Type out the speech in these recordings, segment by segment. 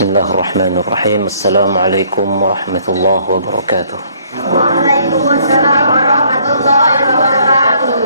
Bismillahirrahmanirrahim. Assalamualaikum warahmatullahi wabarakatuh. Waalaikumsalam warahmatullahi wabarakatuh.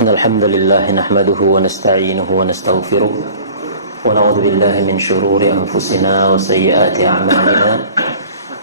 Innal hamdalillah nahmaduhu wa nasta'inuhu wa nastaghfiruh wa na'udzu billahi min shururi anfusina wa sayyiati a'malina.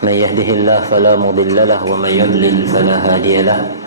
May yahdihillahu fala mudilla lahu wa may yudlil fala hadiya lahu.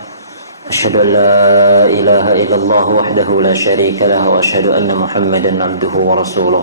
Asyhadu an la ilaha illallah wahdahu la syarika lahu wa asyhadu anna Muhammadan abduhu wa rasuluh.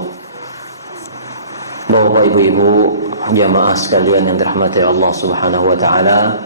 Bapak ibu-ibu jamaah sekalian yang dirahmati Allah Subhanahu wa taala,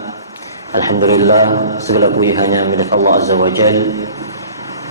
alhamdulillah segala puji hanya milik Allah Azza wa Jalla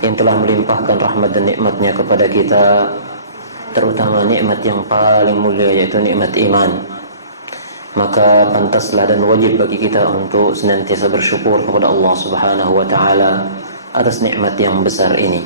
yang telah melimpahkan rahmat dan nikmatnya kepada kita, terutama nikmat yang paling mulia yaitu nikmat iman. Maka pantaslah dan wajib bagi kita untuk senantiasa bersyukur kepada Allah Subhanahu wa taala atas nikmat yang besar ini.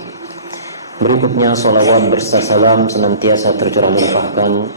Berikutnya salawat berserta salam senantiasa tercurah limpahkan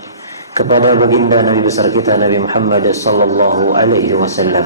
kepada baginda Nabi besar kita Nabi Muhammad sallallahu alaihi wasallam.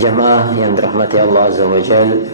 Jamaah yang dirahmati Allah Azza wa Jalla,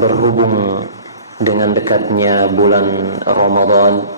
berhubung dengan dekatnya bulan Ramadan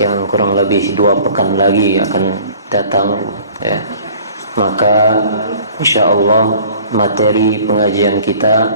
yang kurang lebih 2 pekan lagi akan datang, ya. Maka insyaallah materi pengajian kita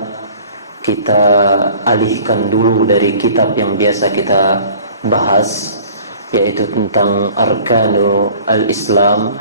alihkan dulu dari kitab yang biasa kita bahas, yaitu tentang Arkanu al-Islam,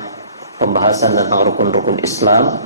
pembahasan tentang rukun-rukun Islam,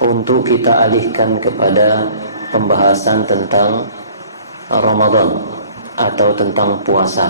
untuk kita alihkan kepada pembahasan tentang Ramadan atau tentang puasa.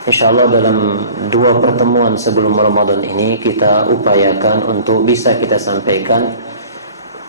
InsyaAllah dalam 2 pertemuan sebelum Ramadan ini kita upayakan untuk bisa kita sampaikan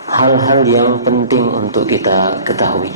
hal-hal yang penting untuk kita ketahui,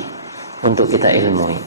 untuk kita ilmui.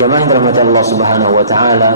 Jamaah yang dirahmati Allah Subhanahu wa taala,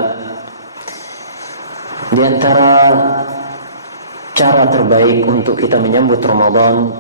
di antara cara terbaik untuk kita menyambut Ramadan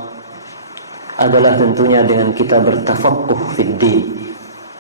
adalah tentunya dengan kita bertafaqquh fid din,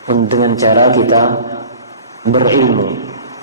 dengan cara kita berilmu,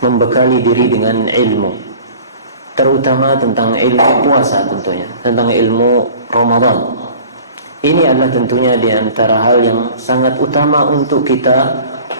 membekali diri dengan ilmu, terutama tentang ilmu puasa, tentunya tentang ilmu Ramadan. Ini adalah tentunya di antara hal yang sangat utama untuk kita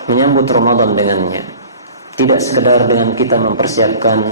menyambut Ramadan dengannya. Tidak sekedar dengan kita mempersiapkan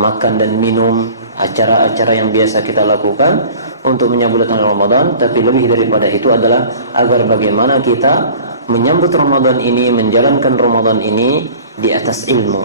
makan dan minum, acara-acara yang biasa kita lakukan untuk menyambut datang Ramadan, tapi lebih daripada itu adalah agar bagaimana kita menyambut Ramadan ini, menjalankan Ramadan ini di atas ilmu.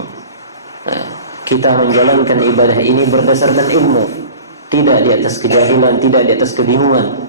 Kita menjalankan ibadah ini berdasarkan ilmu, tidak di atas kejahilan, tidak di atas kebingungan,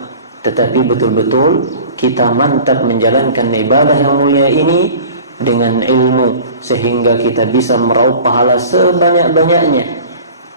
tetapi betul-betul kita mantap menjalankan ibadah yang mulia ini dengan ilmu, sehingga kita bisa meraup pahala sebanyak-banyaknya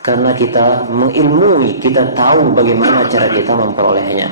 karena kita mengilmui, kita tahu bagaimana cara kita memperolehnya.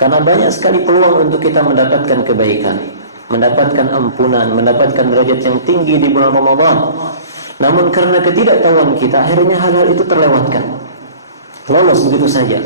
Karena banyak sekali peluang untuk kita mendapatkan kebaikan, mendapatkan ampunan, mendapatkan derajat yang tinggi di bulan Ramadan. Namun karena ketidaktahuan kita, akhirnya hal-hal itu terlewatkan, lolos begitu saja.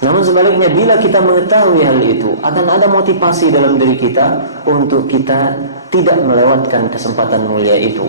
Namun sebaliknya, bila kita mengetahui hal itu, akan ada motivasi dalam diri kita untuk kita tidak melewatkan kesempatan mulia itu.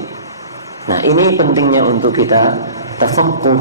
Nah, ini pentingnya untuk kita tafaqquh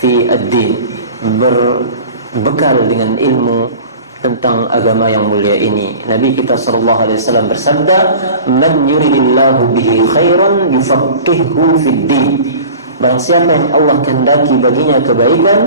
fi ad-din, berbekal dengan ilmu tentang agama yang mulia ini. Nabi kita sallallahu alaihi wasallam bersabda, "Man yuridillahu bihi khairan yufaqqihhu fid din." Barang siapa yang Allah kehendaki baginya kebaikan,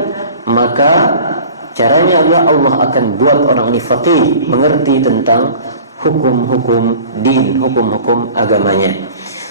maka caranya adalah Allah akan buat orang ini faqih, mengerti tentang hukum-hukum din, hukum-hukum agamanya.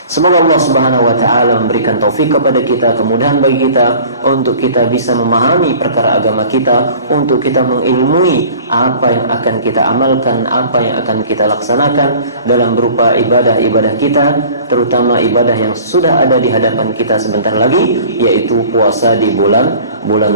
Semoga Allah Subhanahu wa taala memberikan taufik kepada kita, kemudahan bagi kita untuk kita bisa memahami perkara agama kita, untuk kita mengilmui apa yang akan kita amalkan, apa yang akan kita laksanakan dalam berupa ibadah-ibadah kita, terutama ibadah yang sudah ada di hadapan kita sebentar lagi, yaitu puasa di bulan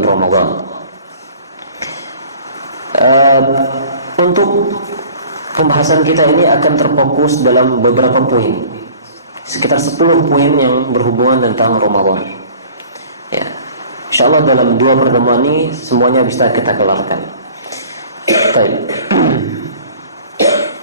Ramadan. Untuk pembahasan kita ini akan terfokus dalam beberapa poin, sekitar 10 poin yang berhubungan tentang Ramadan. Ya, insyaallah dalam 2 pertemuan ini semuanya bisa kita kelarkan. Baik.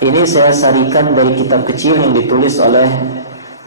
Ini saya sarikan dari kitab kecil yang ditulis oleh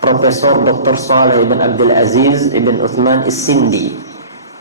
Profesor Dr. Shalih bin Abdul Aziz ibn Uthman Is-Sindi.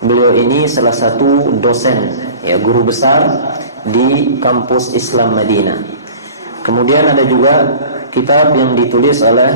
Beliau ini salah satu dosen, ya, guru besar di kampus Islam Madinah. Kemudian ada juga kitab yang ditulis oleh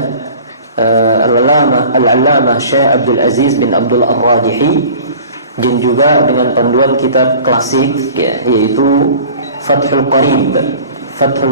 Al-Allamah Syekh Abdul Aziz bin Abdul Ar-Rajihi, dan juga dengan panduan kitab klasik ya, yaitu Fathul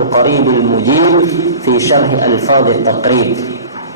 Qarib Al-Mujib fi Syarh Alfaz At-Taqrib,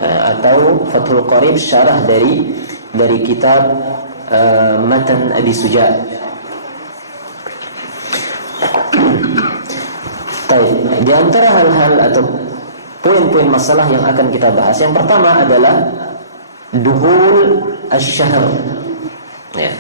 atau Fathul Qarib syarah dari kitab Matan Abi Suja. Di antara hal-hal atau poin-poin masalah yang akan kita bahas, yang pertama adalah duhul asy-syahr. Ya.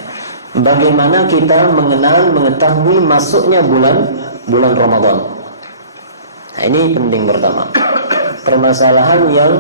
Bagaimana kita mengetahui masuknya bulan Ramadan. Nah, ini penting pertama. Permasalahan yang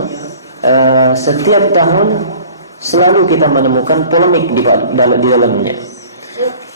setiap tahun selalu kita menemukan polemik di dalamnya.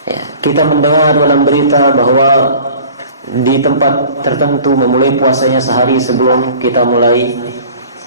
Ya, kita mendengar dalam berita bahwa di tempat tertentu memulai puasanya sehari sebelum kita mulai,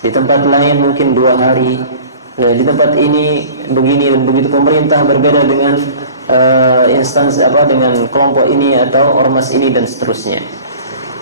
di tempat lain mungkin 2 hari. Nah, di tempat ini begini dan begitu, pemerintah berbeda dengan instansi dengan kelompok ini atau ormas ini dan seterusnya.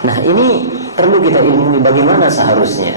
Nah, ini perlu kita ilmui bagaimana seharusnya.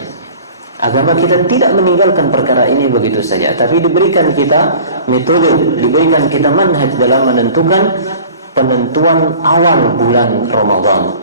Agama kita tidak meninggalkan perkara ini begitu saja, tapi diberikan kita metode, diberikan kita manhaj dalam menentukan penentuan awal bulan Ramadan.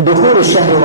Dukhul syahri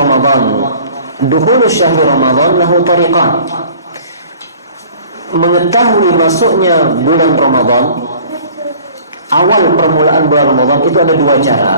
Ramadan lahu tariqan. Mengetahui masuknya bulan Ramadan, awal permulaan bulan Ramadan itu ada 2 cara.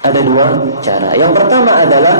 Ada 2 cara. Yang pertama adalah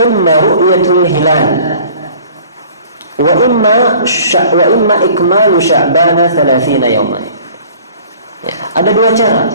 imma ru'yatul hilal wa imma ikmalu sya'bana 30 yawman. Ya, ada 2 cara.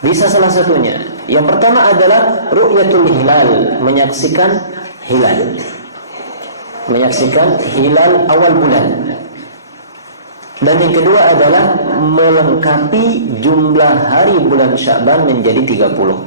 Bisa salah satunya. Yang pertama adalah ru'yatul hilal, menyaksikan hilal. Menyaksikan hilal awal bulan. Dan yang kedua adalah melengkapi jumlah hari bulan Sya'ban menjadi 30.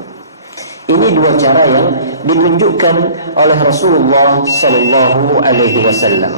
Ini 2 cara yang ditunjukkan oleh Rasulullah sallallahu alaihi wasallam.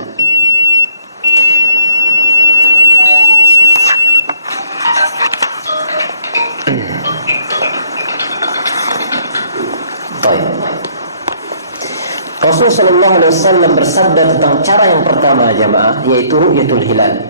Rasul sallallahu alaihi wasallam bersabda tentang cara yang pertama jamaah, yaitu ru'yatul hilal.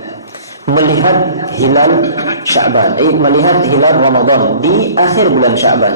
Melihat hilal Sya'ban, melihat hilal Ramadan di akhir bulan Sya'ban.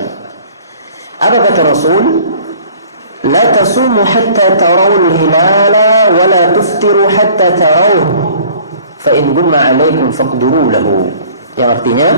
Apa kata Rasul? La tasumu hatta tarawul hilala wa la tuftiru hatta tarawuhu fa in gumma alaikum faqduru lahu. Yang artinya,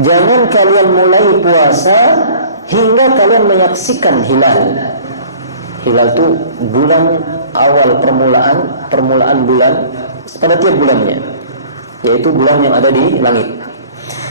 jangan kalian mulai puasa hingga kalian menyaksikan hilal. Hilal itu bulan awal, permulaan bulan pada tiap bulannya, yaitu bulan yang ada di langit.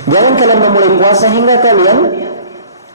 Jangan kalian memulai puasa hingga kalian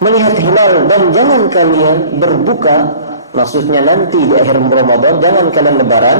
melihat hilal, dan jangan kalian berbuka, maksudnya nanti di akhir Ramadan jangan kalian lebaran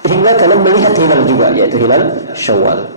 hingga kalian melihat hilal juga, yaitu hilal Syawal.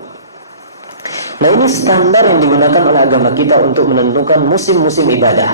Nah, ini standar yang digunakan oleh agama kita untuk menentukan musim-musim ibadah,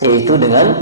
yaitu dengan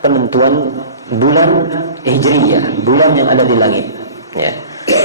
penentuan bulan Hijriyah, bulan yang ada di langit, ya.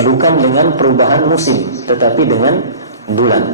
Bukan dengan perubahan musim, tetapi dengan bulan,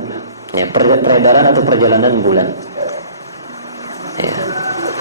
ya, peredaran atau perjalanan bulan. Ya.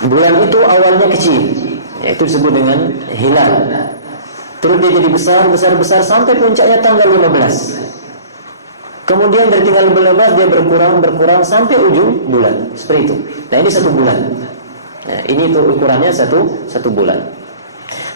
Bulan itu awalnya kecil, ya, itu disebut dengan hilal. Terus dia jadi besar sampai puncaknya tanggal 15. Kemudian dari tanggal 15 dia berkurang sampai ujung bulan, seperti itu. Nah, ini 1 bulan. Nah, ini itu ukurannya satu bulan.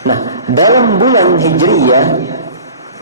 Nah, dalam bulan Hijriyah,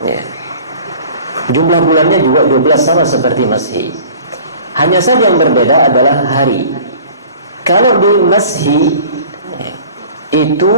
ya, jumlah bulannya juga 12 sama seperti Masehi. Hanya saja yang berbeda adalah hari. Kalau di Masehi itu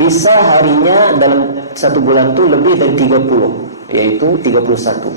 bisa harinya dalam 1 bulan itu lebih dari 30, yaitu 31.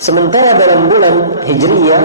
Sementara dalam bulan Hijriyah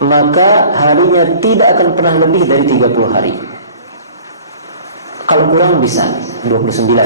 maka harinya tidak akan pernah lebih dari 30 hari. Kalau kurang bisa 29.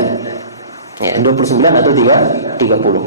Ya, 29 atau 30.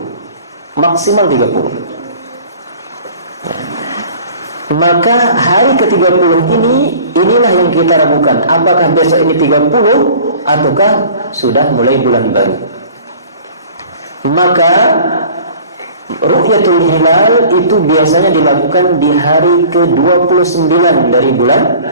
Maksimal 30. Maka hari ke-30 inilah yang kita ragukan. Apakah besok ini 30 ataukah sudah mulai bulan baru? Maka ru'yatul hilal itu biasanya dilakukan di hari ke-29 dari bulan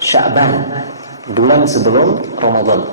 Sya'ban. bulan sebelum Ramadan.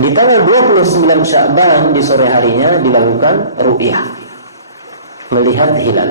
Di tanggal 29 Sya'ban di sore harinya dilakukan ru'yah, melihat hilal.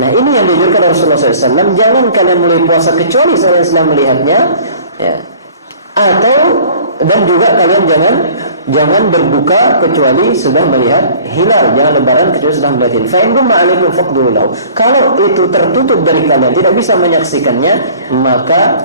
Nah, ini yang diajarkan Rasulullah SAW. Jangan kalian mulai puasa kecuali saya sedang melihatnya, ya. Dan juga kalian jangan berbuka kecuali sudah melihat hilal. Jangan lebaran kecuali sudah melihat hilal. Fa in gumma alaikum faqduru. Kalau itu tertutup dari kalian, tidak bisa menyaksikannya, maka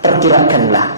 perkirakanlah.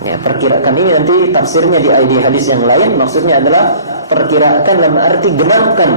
Ya, perkirakan ini nanti tafsirnya di hadis yang lain, maksudnya adalah perkirakan dalam arti genapkan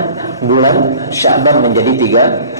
bulan Sya'ban menjadi 30.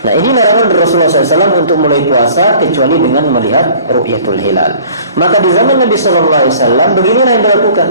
Nah, ini larangan Rasulullah SAW untuk mulai puasa kecuali dengan melihat ru'yatul hilal. Maka di zaman Nabi SAW beginilah yang dilakukan.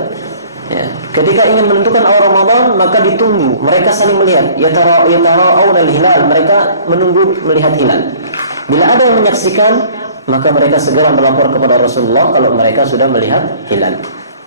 Ya, ketika ingin menentukan awal Ramadan, maka ditunggu, mereka saling melihat. Yatara'awna al-hilal, mereka menunggu melihat hilal. Bila ada yang menyaksikan, maka mereka segera melapor kepada Rasulullah kalau mereka sudah melihat hilal.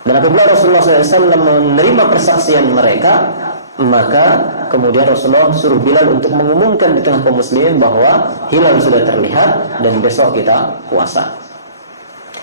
Dan apabila Rasulullah SAW menerima persaksian mereka, maka kemudian Rasulullah suruh Bilal untuk mengumumkan di tengah kaum muslimin bahwa hilal sudah terlihat dan besok kita puasa.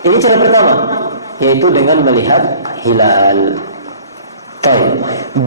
Ini cara pertama, yaitu dengan melihat hilal. Baik.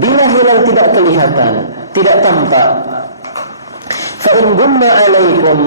Bila hilal tidak kelihatan, tidak tampak, fa in gumma alaikum,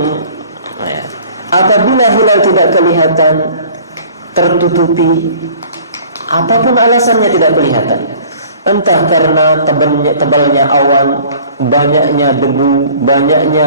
apabila hilal tidak kelihatan, tertutupi, apapun alasannya tidak kelihatan, entah karena tebalnya awan, banyaknya debu, banyaknya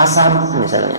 asap misalnya,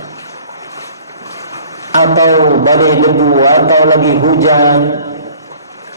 atau badai debu, atau lagi hujan,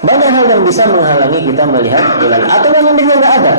banyak hal yang bisa menghalangi kita melihat hilal, atau memang dia nggak ada.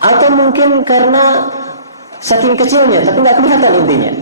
Atau mungkin karena saking kecilnya tapi nggak kelihatan intinya.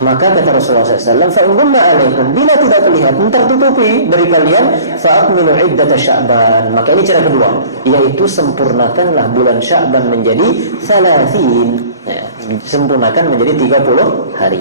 Maka kata Rasulullah SAW, fa'ungumma alaikum, bila tidak kelihatan, tertutupi dari kalian, fa'akmilu iddata Sya'ban. Maka ini cara kedua, yaitu sempurnakanlah bulan Sya'ban menjadi 30. Ya, sempurnakan menjadi 30 hari.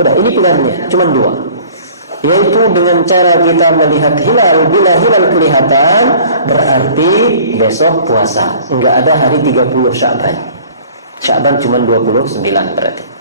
Udah, ini pilihannya, cuma dua. Yaitu dengan cara kita melihat hilal. Bila hilal kelihatan, berarti besok puasa. Enggak ada hari 30 Sya'ban. Sya'ban cuma 29 berarti.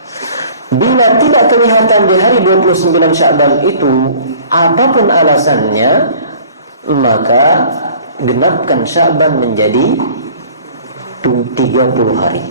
Bila tidak kelihatan di hari 29 Sya'ban itu, apapun alasannya, maka genapkan Sya'ban menjadi 30 hari.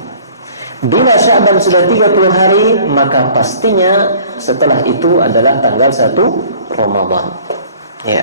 Bila Sya'ban sudah 30 hari, maka pastinya setelah itu adalah tanggal 1 Ramadan. Ya.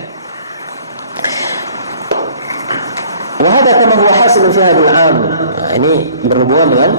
Wa hadha kama huwa hasil fi hadha al-'am. Nah, ini berhubungan dengan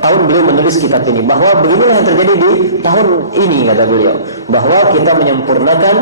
tahun beliau menulis kitab ini, bahwa beginilah yang terjadi di tahun ini, kata beliau, bahwa kita menyempurnakan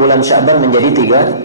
bulan Sya'ban menjadi 30.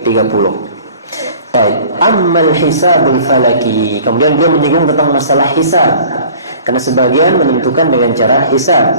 Baik, ammal hisabul falaki. Kemudian beliau menyinggung tentang masalah hisab, karena sebagian menentukan dengan cara hisab.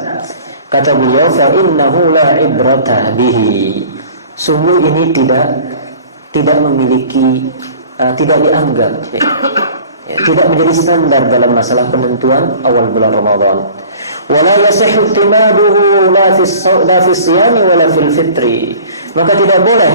Kata beliau, fa innahu la ibrata bihi. Sungguh ini tidak memiliki, tidak dianggap, tidak menjadi standar dalam masalah penentuan awal bulan Ramadan. Wala yasihhu timaduhu la fi siyami wala fil fitri. Maka tidak boleh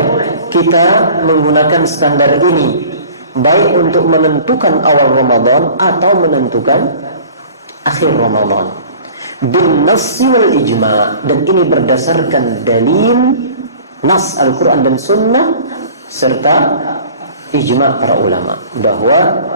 kita menggunakan standar ini baik untuk menentukan awal Ramadan atau menentukan akhir Ramadan. Bin nassi wal ijma', dan ini berdasarkan dalil nas Al-Quran dan Sunnah serta ijma' para ulama, bahwa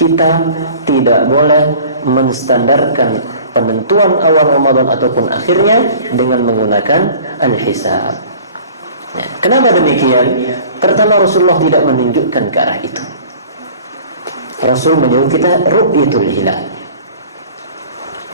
kita tidak boleh menstandarkan penentuan awal Ramadan ataupun akhirnya dengan menggunakan al-hisab. Nah, kenapa demikian? Pertama, Rasulullah tidak menunjukkan ke arah itu. Rasul menyuruh kita ru'yatul hilal.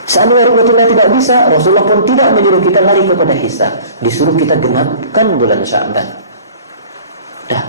Seandainya ru'yatul hilal tidak bisa, Rasulullah pun tidak menyuruh kita lari kepada hisab. Disuruh kita genapkan bulan Sya'ban. Dah.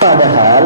Padahal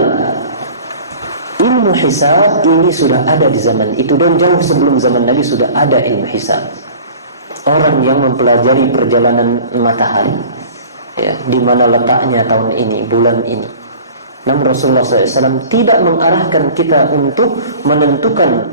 ilmu hisab ini sudah ada di zaman itu, dan jauh sebelum zaman Nabi sudah ada ilmu hisab. Orang yang mempelajari perjalanan matahari, ya, di mana letaknya tahun ini, bulan ini. Namun Rasulullah SAW tidak mengarahkan kita untuk menentukan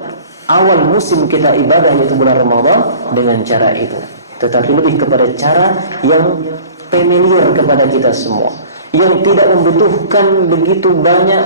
awal musim kita ibadah, yaitu bulan Ramadan, dengan cara itu. Tetapi lebih kepada cara yang familiar kepada kita semua, yang tidak membutuhkan begitu banyak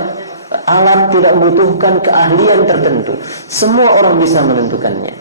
alat, tidak membutuhkan keahlian tertentu. Semua orang bisa menentukannya.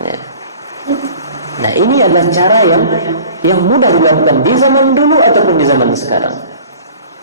Ya. Nah, ini adalah cara yang mudah dilakukan di zaman dulu ataupun di zaman sekarang.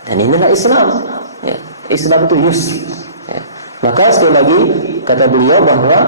Dan inilah Islam. Ya. Islam itu yusri. Ya. Maka sekali lagi kata beliau bahwa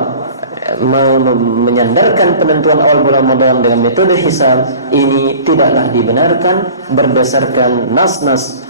menyandarkan penentuan awal bulan Ramadan dengan metode hisab ini tidaklah dibenarkan berdasarkan nas-nas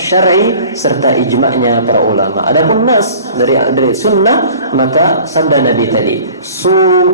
syar'i serta ijma'nya para ulama. Adapun nas dari sunnah, maka sabda Nabi tadi,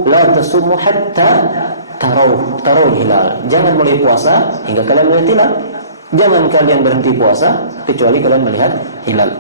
la tasumu hatta tarau hilal. Jangan mulai puasa hingga kalian melihat hilal. Jangan kalian berhenti puasa kecuali kalian melihat hilal.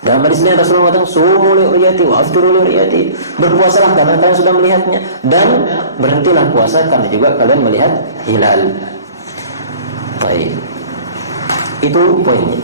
Dalam hadis lain Rasulullah mengatakan, sumu li'riyati wa aftiru li'riyati. Berpuasalah karena kalian sudah melihatnya, dan berhentilah puasa karena juga kalian melihat hilal. Baik. Itu poinnya.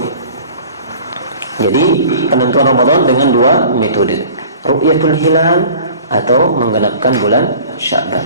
Jadi penentuan Ramadan dengan dua metode, ru'yatul hilal atau menggenapkan bulan Sya'ban.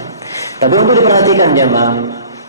Tapi untuk diperhatikan jemaah,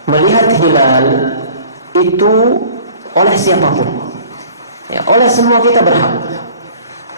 melihat hilal itu oleh siapapun, ya, oleh semua kita berhak.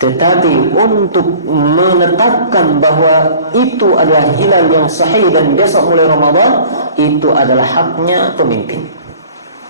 Tetapi untuk menetapkan bahwa itu adalah hilal yang sahih dan besok mulai Ramadan, itu adalah haknya pemimpin.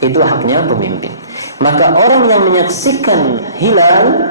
Itu haknya pemimpin. Maka orang yang menyaksikan hilal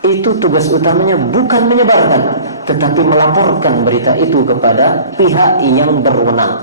itu tugas utamanya bukan menyebarkan, tetapi melaporkan berita itu kepada pihak yang berwenang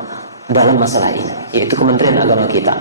dalam masalah ini, yaitu Kementerian Agama kita.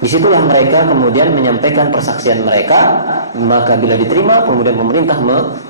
Disitulah mereka kemudian menyampaikan persaksian mereka. Maka bila diterima, kemudian pemerintah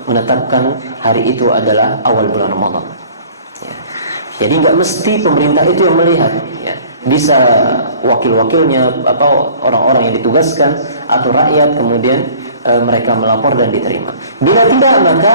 menetapkan hari itu adalah awal bulan Ramadan. Ya. Jadi nggak mesti pemerintah itu yang melihat. Ya. Bisa wakil-wakilnya atau orang-orang yang ditugaskan atau rakyat kemudian mereka melapor dan diterima. Bila tidak, maka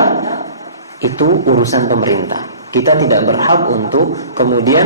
itu urusan pemerintah. Kita tidak berhak untuk kemudian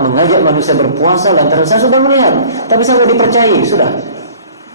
mengajak manusia berpuasa lantaran saya sudah melihat, tapi saya tidak dipercayai, sudah.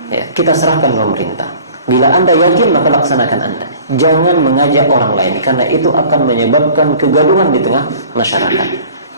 Ya, kita serahkan ke pemerintah. Bila Anda yakin, maka laksanakan Anda. Jangan mengajak orang lain, karena itu akan menyebabkan kegaduhan di tengah masyarakat.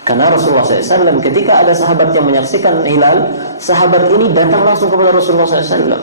Karena Rasulullah SAW ketika ada sahabat yang menyaksikan hilal, sahabat ini datang langsung kepada Rasulullah SAW.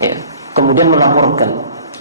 Ya, kemudian melaporkan.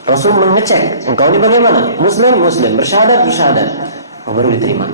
Rasul mengecek, engkau ini bagaimana? Muslim, bersyahadat. Baru diterima.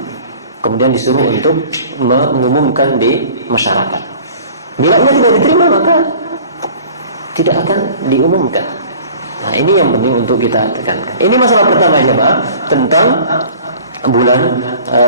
Kemudian disuruh untuk mengumumkan di masyarakat. Bila ia tidak diterima, maka tidak akan diumumkan. Nah, ini yang penting untuk kita tekankan. Ini masalah pertama jemaah tentang bulan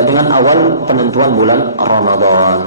dengan awal penentuan bulan Ramadan.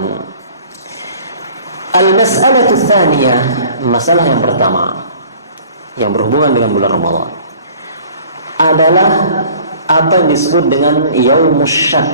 Al-mas'alatu tsaniyah, masalah yang pertama yang berhubungan dengan bulan Ramadan adalah apa yang disebut dengan Yaumus Syak,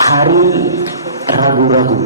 hari ragu-ragu.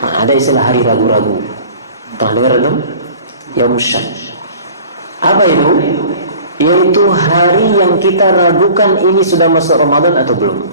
Nah, ada istilah hari ragu-ragu. Pernah dengar belum? Yaumus Syak. Apa itu? Yaitu hari yang kita ragukan ini sudah masuk Ramadan atau belum.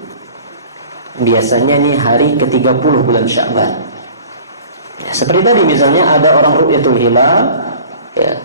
Biasanya ini hari ke-30 bulan Sya'ban. Ya, seperti tadi misalnya ada orang ru'yatul hilal, ya,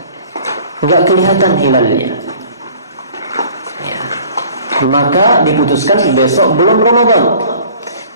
enggak kelihatan hilalnya. Maka diputuskan besok belum Ramadan.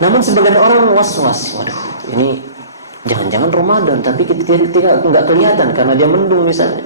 Namun sebagian orang was-was, waduh, ini jangan-jangan Ramadan, tapi ketika nggak kelihatan karena dia mendung misalnya.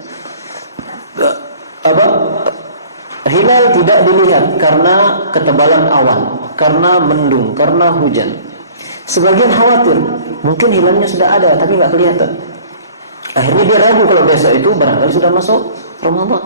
Hilal tidak dilihat karena ketebalan awan, karena mendung, karena hujan. Sebagian khawatir, mungkin hilalnya sudah ada tapi nggak kelihatan. Akhirnya dia ragu kalau besok itu barangkali sudah masuk Ramadan.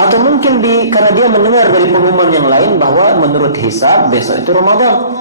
Atau mungkin karena dia mendengar dari pengumuman yang lain bahwa menurut hisab besok itu Ramadan,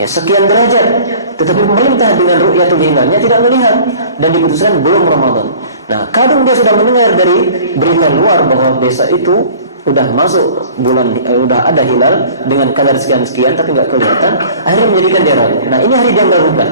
ya sekian derajat, tetapi pemerintah dengan ru'yatul hilalnya tidak melihat dan diputuskan belum Ramadan. Nah, kadang dia sudah mendengar dari berita luar bahwa besok itu udah masuk bulan, udah ada hilal dengan kadar sekian-sekian tapi nggak kelihatan, akhirnya menjadikan dia ragu. Nah, ini hari dia meragukan.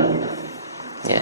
Ya.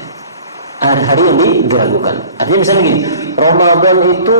Hari yang diragukan. Artinya misalnya gini, Ramadan itu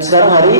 sekarang hari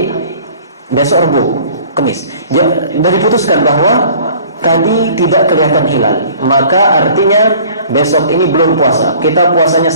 besok Rabu, Kamis. Dan diputuskan bahwa tadi tidak kelihatan hilal, maka artinya besok ini belum puasa. Kita puasanya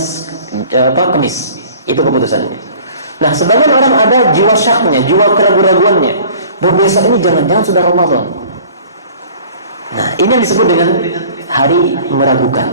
Kamis. Itu keputusannya. Nah, sebagian orang ada jiwa syaknya, jiwa keraguan-raguannya, bahwa besok ini jangan-jangan sudah Ramadan. Nah, ini yang disebut dengan hari meragukan.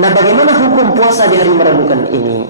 Nah, bagaimana hukum puasa di hari meragukan ini?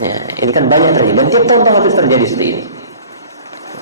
Ya, ini kan banyak terjadi dan tiap tahun hampir terjadi seperti ini.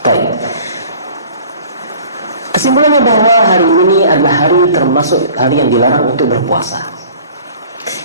Baik. Kesimpulannya bahwa hari ini adalah hari termasuk hari yang dilarang untuk berpuasa.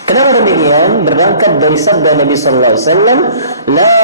Kenapa demikian? Berangkat dari sabda Nabi sallallahu alaihi wasallam, "La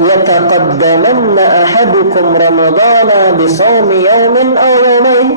yataqaddamanna ahadukum ramadhana bi shaumi yawmin aw yawmain."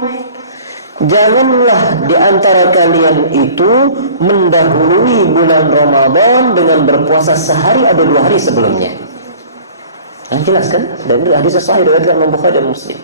Janganlah di antara kalian itu mendahului bulan Ramadan dengan berpuasa sehari atau 2 hari sebelumnya. Nah, jelas kan? Dan itu hadis sahih diriwayatkan Imam Bukhari dan Muslim.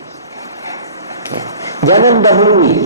Ya. Jangan dahului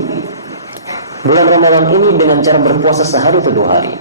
bulan Ramadan ini dengan cara berpuasa sehari atau 2 hari.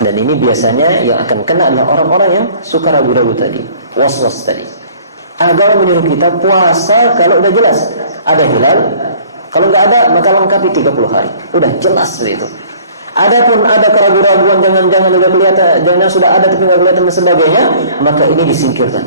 Dan ini biasanya yang akan kena adalah orang-orang yang suka ragu-ragu tadi, was-was tadi. Agama menyuruh kita puasa kalau udah jelas ada hilal, kalau nggak ada maka lengkapi 30 hari. Udah jelas seperti itu. Adapun ada keraguan-raguan, jangan-jangan udah kelihatan, jangan sudah ada tapi nggak kelihatan dan sebagainya, maka ini disingkirkan.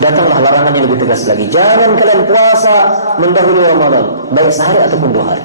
Datanglah larangan yang lebih tegas lagi. Jangan kalian puasa mendahului Ramadan, baik sehari ataupun 2 hari.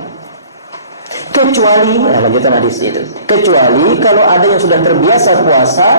Kecuali, lanjutan hadis itu. Kecuali kalau ada yang sudah terbiasa puasa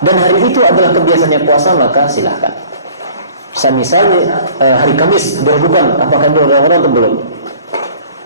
dan hari itu adalah kebiasaannya puasa, maka silahkan. Misalnya hari Kamis diragukan apakah itu Ramadan atau belum.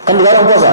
Kan dilarang puasa.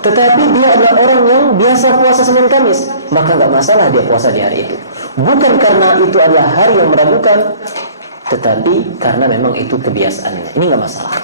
Tetapi dia adalah orang yang biasa puasa Senin Kamis, maka nggak masalah dia puasa di hari itu. Bukan karena itu adalah hari yang meragukan, tetapi karena memang itu kebiasaannya. Ini nggak masalah.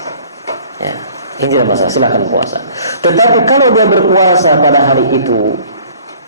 Ya, ini tidak masalah, silahkan puasa. Tetapi kalau dia berpuasa pada hari itu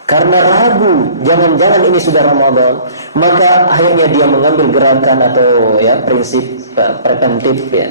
karena ragu, jangan-jangan ini sudah Ramadan, maka akhirnya dia mengambil gerakan atau ya prinsip preventif ya,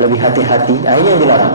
lebih hati-hati. Akhirnya dilarang,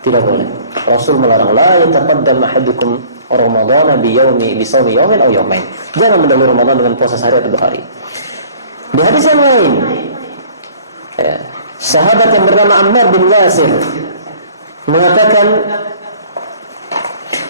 tidak boleh. Rasul melarang, la yataqaddam ahadukum Ramadhana bi shaumi yawmin aw yawmain. Jangan mendahului Ramadan dengan puasa sehari atau 2 hari. Di hadis yang lain, ya, sahabat yang bernama Ammar bin Yasir mengatakan,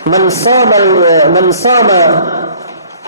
Man sama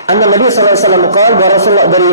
anna Nabi sallallahu alaihi wasallam qala bahwa Rasulullah dari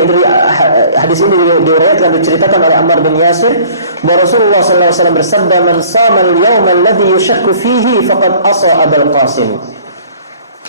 hadis ini diriwayatkan diceritakan oleh Ammar bin Yasir bahwa Rasulullah sallallahu alaihi wasallam bersabda, man sama al-yawm alladhi yushakku fihi faqad asa Abul Qasim.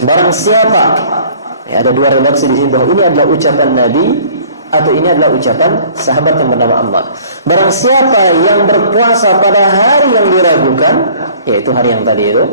Barang siapa, ya, ada 2 redaksi di sini bahwa ini adalah ucapan Nabi atau ini adalah ucapan sahabat yang bernama Ammar. Barang siapa yang berpuasa pada hari yang diragukan, yaitu hari yang tadi itu,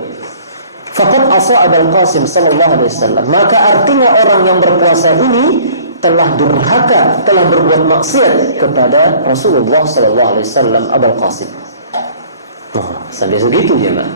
faqad asa Abul Qasim sallallahu alaihi wasallam. Maka artinya orang yang berpuasa ini telah durhaka, telah berbuat maksiat kepada Rasulullah sallallahu alaihi wasallam Abul Qasim. Sampai segitu ya, Pak.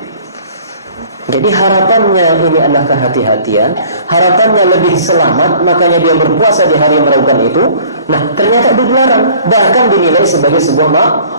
Jadi harapannya ini adalah kehati-hatian, harapannya lebih selamat, makanya dia berpuasa di hari yang meragukan itu. Nah, ternyata dilarang, bahkan dinilai sebagai sebuah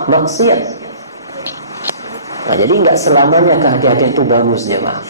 maksiat. Nah, jadi nggak selamanya kehati-hatian itu bagus, jemaah.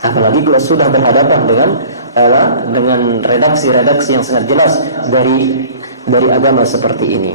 Apalagi kalau sudah berhadapan dengan redaksi-redaksi yang sangat jelas dari agama seperti ini.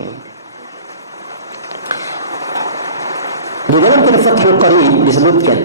Di dalam Fathul Qarib disebutkan,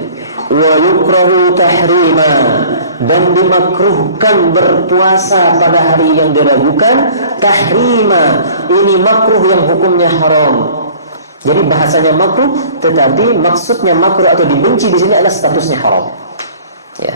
wa yukrahu tahrima, dan dimakruhkan berpuasa pada hari yang diragukan. Tahrima, ini makruh yang hukumnya haram. Jadi bahasanya makruh, tetapi maksudnya makruh atau dibenci di sini adalah statusnya haram. Ya.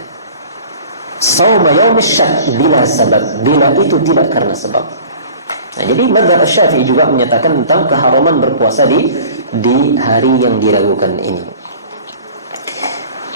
Shauma yaumish syak bila sabab, bila itu tidak karena sebab. Nah, jadi mazhab Syafi'i juga menyatakan tentang keharaman berpuasa di hari yang diragukan ini.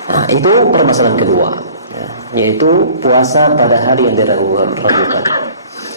Nah, itu permasalahan kedua, ya, yaitu puasa pada hari yang diragukan.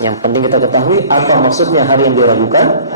Yang penting kita ketahui apa maksudnya hari yang diragukan.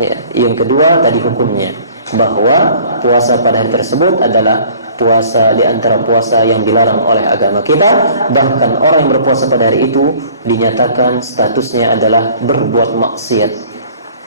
Ya, yang kedua tadi hukumnya, bahwa puasa pada hari tersebut adalah puasa di antara puasa yang dilarang oleh agama kita. Bahkan orang yang berpuasa pada hari itu dinyatakan statusnya adalah berbuat maksiat.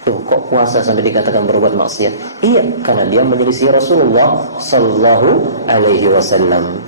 Tuh, kok puasa sampai dikatakan berbuat maksiat? Iya, karena dia menyelisih Rasulullah sallallahu alaihi wasallam.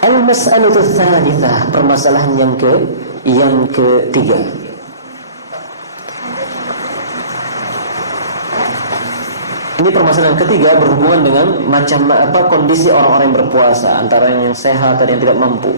Al-mas'alatu tsalitsah, permasalahan yang ketiga. Ini permasalahan ketiga berhubungan dengan macam apa kondisi orang-orang yang berpuasa, antara yang sehat dan yang tidak mampu.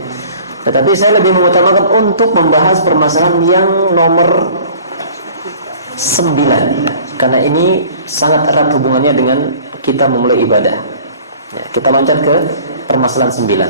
Tetapi saya lebih mengutamakan untuk membahas permasalahan yang nomor 9, karena ini sangat erat hubungannya dengan kita memulai ibadah. Ya, kita loncat ke permasalahan 9.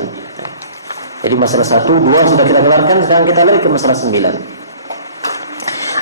Jadi masalah 1, 2 sudah kita kelarkan, sekarang kita lari ke masalah 9.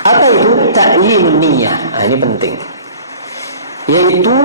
Apa itu ta'yinun niyah? Nah, ini penting. Yaitu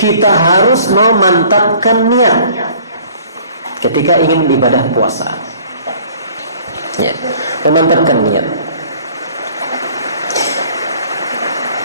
kita harus memantapkan niat ketika ingin ibadah puasa. Ya, memantapkan niat.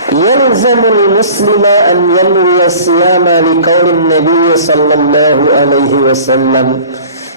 Yalzamul muslima an yanwiya siyama liqaulin nabiy sallallahu alaihi wasallam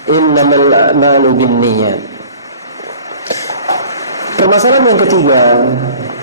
innamal a'malu binniyat. Permasalahan yang ketiga,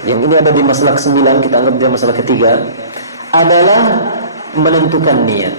yang ini ada di masalah ke-9, kita anggap dia masalah ketiga, adalah menentukan niat.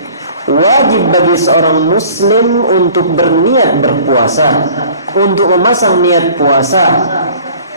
Wajib bagi seorang muslim untuk berniat berpuasa, untuk memasang niat puasa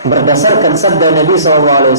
berdasarkan sabda Nabi SAW,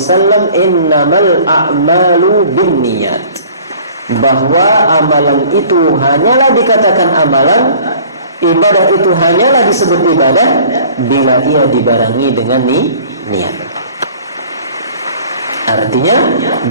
innamal a'malu binniyat, bahwa amalan itu hanyalah dikatakan amalan, ibadah itu hanyalah disebut ibadah bila ia dibarengi dengan niat. Artinya,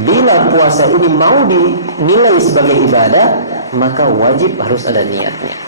bila puasa ini mau dinilai sebagai ibadah, maka wajib harus ada niatnya.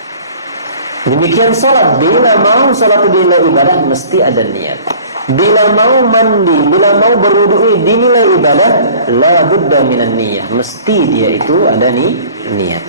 Demikian sholat, bila mau sholat itu dinilai ibadah, mesti ada niat. Bila mau mandi, bila mau berwudu dinilai ibadah, la budda minan niyah, mesti dia itu ada niat.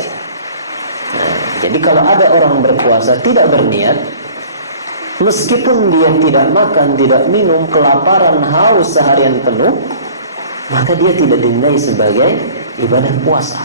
Nah, jadi kalau ada orang berpuasa tidak berniat, meskipun dia tidak makan, tidak minum, kelaparan, haus seharian penuh, maka dia tidak dinilai sebagai ibadah puasa.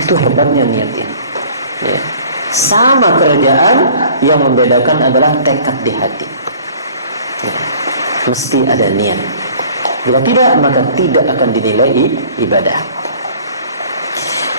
Itu hebatnya niat ini. Ya. Sama kerjaan, yang membedakan adalah tekad di hati. Ya. Mesti ada niat. Bila tidak, maka tidak akan dinilai ibadah.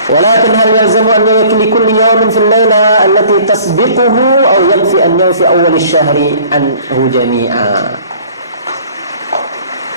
Walakin hal yalzamu an yakli kulli yawmin fil laila allati tasbiquhu aw yakfi an yawfi awwal asy-syahri anhu jami'a.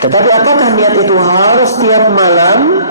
Tetapi apakah niat itu harus tiap malam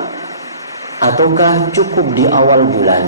ataukah cukup di awal bulan?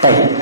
Baik.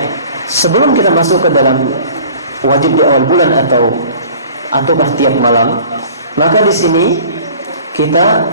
Sebelum kita masuk ke dalam wajib di awal bulan ataukah tiap malam, maka di sini kita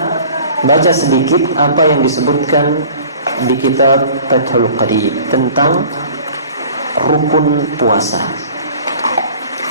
baca sedikit apa yang disebutkan di kitab Fathul Qarib tentang rukun puasa.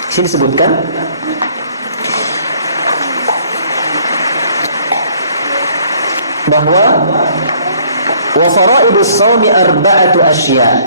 Sini disebutkan bahwa wa fara'idus shaumi arba'atu asya.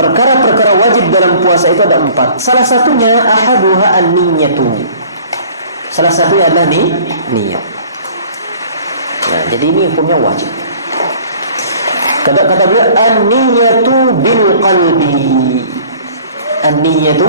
Perkara-perkara wajib dalam puasa itu ada 4. Salah satunya ahaduha an-niyyatu. Salah satunya adalah niat. Nah, jadi ini hukumnya wajib. Kata beliau an-niyyatu bil qalbi. An-niyyatu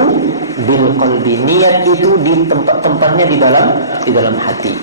bil qalbi. Niat itu di tempatnya di dalam hati.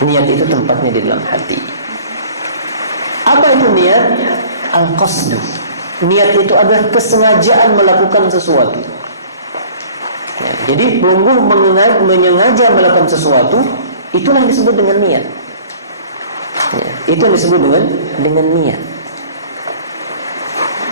Niat itu tempatnya di dalam hati. Apa itu niat? Al-qasdu. Niat itu adalah kesengajaan melakukan sesuatu. Ya, jadi sungguh menyengaja melakukan sesuatu, itulah yang disebut dengan niat. Ya, itu yang disebut dengan niat.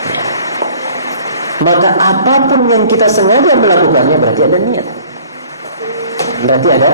Ya. Maka apapun yang kita sengaja melakukannya berarti ada niat. Berarti ada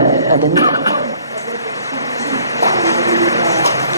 niat.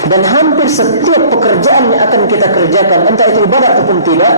Dan hampir setiap pekerjaan yang akan kita kerjakan, entah itu ibadah ataupun tidak,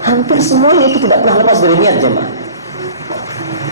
hampir semuanya itu tidak pernah lepas dari niat, jemaah.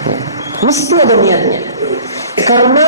Ya. Mesti ada niatnya. Karena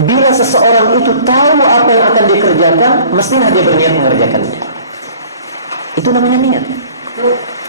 bila seseorang itu tahu apa yang akan dikerjakan, mestilah dia berniat mengerjakannya. Itu namanya niat.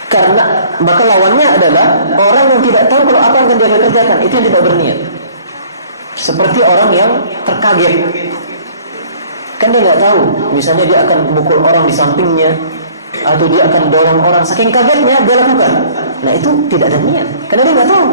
Karena maka lawannya adalah orang yang tidak tahu kalau apa yang akan dia kerjakan, itu yang tidak berniat. Seperti orang yang terkaget. Kan dia nggak tahu, misalnya dia akan mukul orang di sampingnya, atau dia akan dorong orang, saking kagetnya dia lakukan. Nah itu tidak ada niat, karena dia nggak tahu.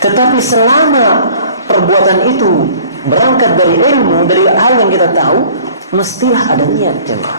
Tetapi selama perbuatan itu berangkat dari ilmu, dari hal yang kita tahu, mestilah ada niat, jemaah.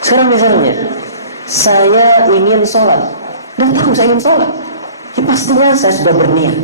Sekarang misalnya, saya ingin sholat, dan tahu saya ingin sholat, ya pastinya saya sudah berniat,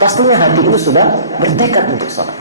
pastinya hati itu sudah bertekad untuk sholat.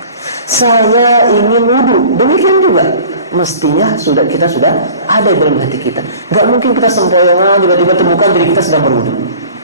Saya ingin wudu, demikian juga mestinya kita sudah ada dalam hati kita. Gak mungkin kita sempoyongan tiba-tiba temukan diri kita sedang berwudu.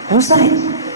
Mustahil.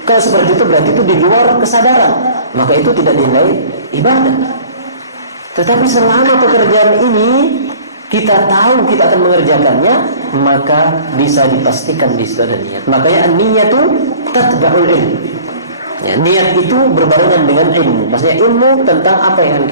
Kalau seperti itu berarti itu di luar kesadaran, maka itu tidak dinilai ibadah. Tetapi selama pekerjaan ini kita tahu kita akan mengerjakannya, maka bisa dipastikan di situ ada niat. Makanya an-niyatu tatba'ul ilm. Ya, niat itu berbarengan dengan ilmu. Maksudnya ilmu tentang apa yang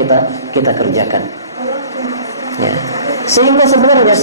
kita kerjakan. Ya. Sehingga sebenarnya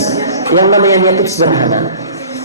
yang namanya niat itu sederhana.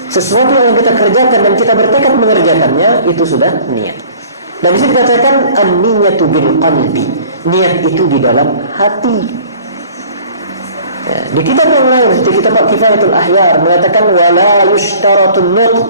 Sesuatu yang kita kerjakan dan kita bertekad mengerjakannya, itu sudah niat. Dan bisa dikatakan an-niyatu bil qalbi. Niat itu di dalam hati. Ya, di kitab yang lain, di kitab Kifayatul Ahyar mengatakan wala yushtaratun nutq,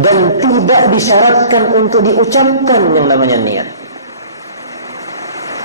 dan tidak disyaratkan untuk diucapkan yang namanya niat.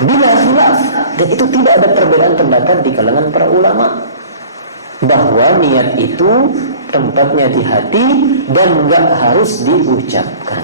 Bila khilaf, dan itu tidak ada perbedaan pendapat di kalangan para ulama bahwa niat itu tempatnya di hati dan enggak harus diucapkan.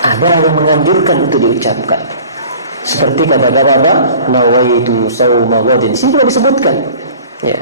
Ada yang menganjurkan untuk diucapkan. Seperti kata-kata nawaitu shauma ghadin, sini juga disebutkan. Ya.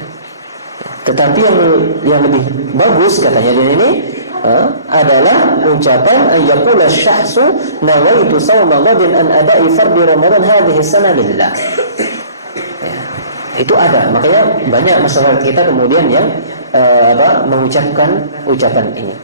Tetapi yang lebih bagus katanya di ini adalah ucapan ayyaqula syahsu nawaitu shauma ghadin an ada'i fardhi ramadan hadhihi sana lillah. Ya. Itu ada. Makanya banyak masyarakat kita kemudian yang mengucapkan ucapan ini.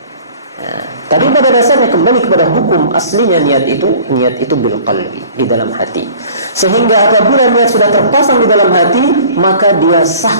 Ya. Tapi pada dasarnya kembali kepada hukum aslinya niat itu bil qalbi, di dalam hati. Sehingga apabila niat sudah terpasang di dalam hati, maka dia sah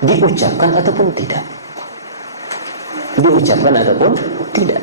diucapkan ataupun tidak. Diucapkan ataupun tidak.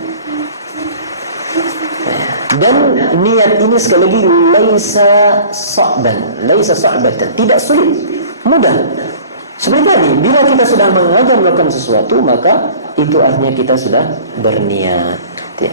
Dan niat ini sekali lagi laisa sa'batan, tidak sulit, mudah. Seperti tadi, bila kita sudah mengajar melakukan sesuatu, maka itu artinya kita sudah berniat. Ya.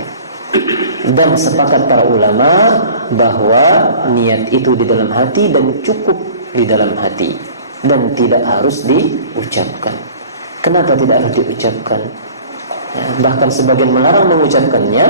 Dan sepakat para ulama bahwa niat itu di dalam hati dan cukup di dalam hati dan tidak harus diucapkan. Kenapa tidak harus diucapkan? Ya, bahkan sebagian melarang mengucapkannya.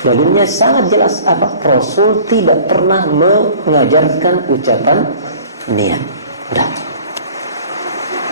Dalilnya sangat jelas Rasul tidak pernah mengajarkan ucapan niat. Udah.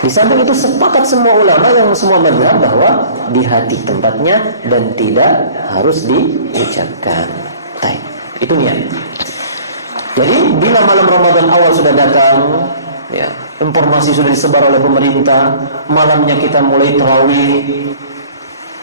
Di samping itu sepakat semua ulama yang semua mazhab bahwa di hati tempatnya dan tidak harus diucapkan. Baik, itu niat. Jadi bila malam Ramadan awal sudah datang, ya, informasi sudah disebar oleh pemerintah, malamnya kita mulai tarawih,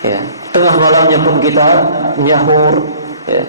ya, tengah malamnya pun kita nyahur, ya.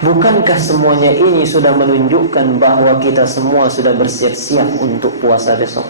Bukankah semuanya ini sudah menunjukkan bahwa kita semua sudah bersiap-siap untuk puasa besok?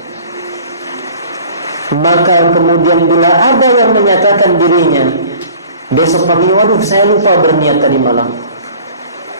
Maka kemudian bila ada yang menyatakan dirinya besok pagi, waduh saya lupa berniat tadi malam,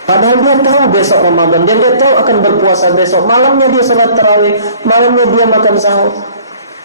padahal dia tahu besok Ramadan, dan dia tahu akan berpuasa besok, malamnya dia salat tarawih, malamnya dia makan sahur,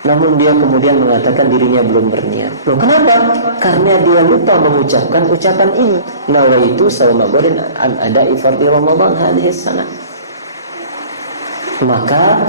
namun dia kemudian mengatakan dirinya belum berniat. Loh, kenapa? Karena dia lupa mengucapkan ucapan ini, nawaitu shauma ghadin an ada'i fardhi ramadan hadhihi sana. Maka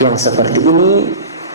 yang seperti ini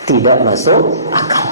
tidak masuk akal.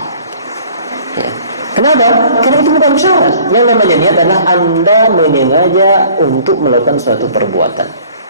Ya. Kenapa? Karena itu bukan syarat. Yang namanya niat adalah Anda menyengaja untuk melakukan suatu perbuatan,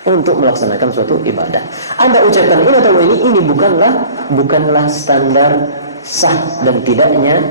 untuk melaksanakan suatu ibadah. Anda ucapkan ini atau ini bukanlah standar sah dan tidaknya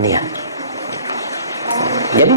niat. Jadi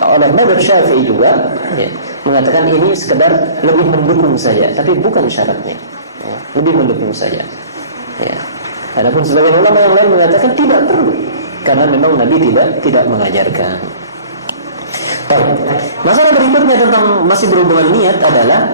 oleh Mazhab Syafi'i juga ya, mengatakan ini sekedar lebih mendukung saja, tapi bukan syaratnya. Ya, lebih mendukung saja. Ya. Adapun sebagian ulama yang lain mengatakan tidak perlu, karena memang Nabi tidak mengajarkan. Baik. Masalah berikutnya tentang masih berhubungan niat adalah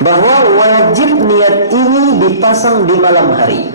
bahwa wajib niat ini dipasang di malam hari.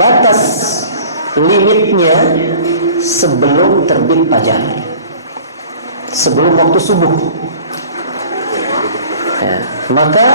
Batas limitnya sebelum terbit fajar, sebelum waktu subuh. Ya. Maka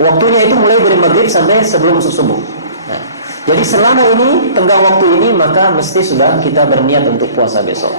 waktunya itu mulai dari maghrib sampai sebelum subuh. Nah, jadi selama ini tenggang waktu ini maka mesti sudah kita berniat untuk puasa besok.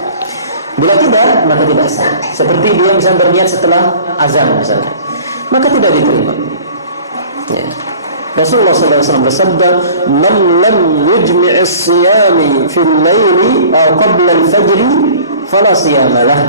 Bila tidak, maka tidak sah. Seperti dia bisa berniat setelah azan misalnya, maka tidak diterima. Ya. Rasulullah SAW bersabda, "Man lam yujmi' as-siyami fil laili aw qabla al-fajr fala siyama lah."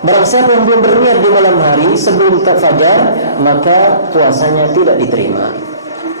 Barang siapa yang belum berniat di malam hari sebelum fajar, maka puasanya tidak diterima.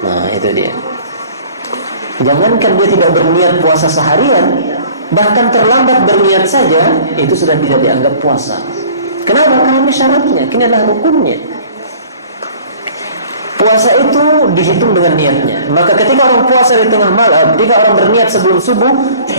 Nah, itu dia. Jangankan dia tidak berniat puasa seharian, bahkan terlambat berniat saja, itu sudah tidak dianggap puasa. Kenapa? Karena ini syaratnya, ini adalah rukunnya. Puasa itu dihitung dengan niatnya. Maka ketika orang puasa di tengah malam, ketika orang berniat sebelum subuh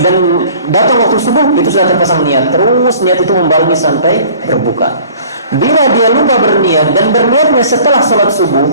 dan datang waktu subuh, itu sudah terpasang niat. Terus niat itu membarengi sampai berbuka. Bila dia lupa berniat dan berniatnya setelah sholat subuh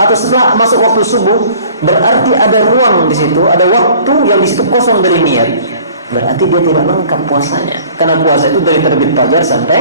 atau setelah masuk waktu subuh, berarti ada ruang di situ, ada waktu yang di situ kosong dari niat. Berarti dia tidak lengkap puasanya. Karena puasa itu dari terbit fajar sampai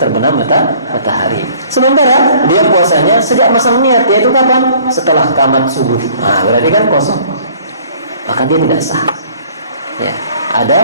terbenam matahari. Sementara dia puasanya sejak masang niat, yaitu kapan? Setelah qamat subuh. Nah, berarti kan kosong. Maka dia tidak sah. Ya, ada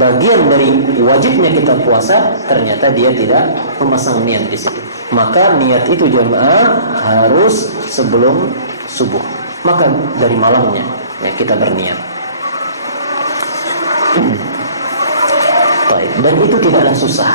bagian dari wajibnya kita puasa, ternyata dia tidak memasang niat di situ. Maka niat itu jemaah harus sebelum subuh. Maka dari malamnya ya, kita berniat. Dan itu tidaklah susah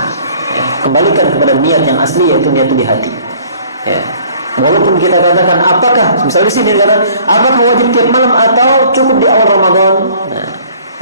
ya. Kembalikan kepada niat yang asli, yaitu niat di hati ya. Walaupun kita katakan apakah, misalnya di sini dikatakan apakah wajib tiap malam atau cukup di awal Ramadan. Nah,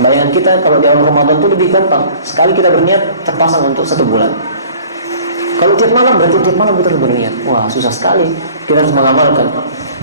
bayangan kita kalau di awal Ramadan itu lebih gampang. Sekali kita berniat terpasang untuk 1 bulan. Kalau tiap malam berarti tiap malam kita harus berniat. Wah, susah sekali. Kita harus mengamalkan.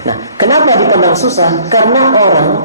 Nah, kenapa dipandang susah? Karena orang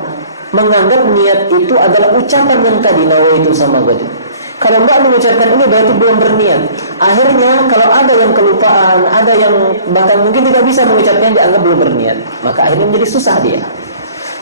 menganggap niat itu adalah ucapan yang tadi nawaitu sama ghad. Kalau enggak mengucapkan ini berarti belum berniat. Akhirnya kalau ada yang kelupaan, ada yang bahkan mungkin tidak bisa mengucapkan, dianggap belum berniat. Maka akhirnya menjadi susah dia.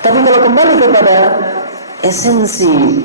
Tapi kalau kembali kepada esensi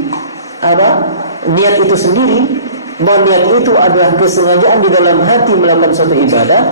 niat itu sendiri, bahwa niat itu adalah kesengajaan di dalam hati melakukan suatu ibadah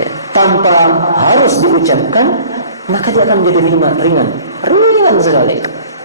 ya, tanpa harus diucapkan, maka dia akan menjadi ringan sekali.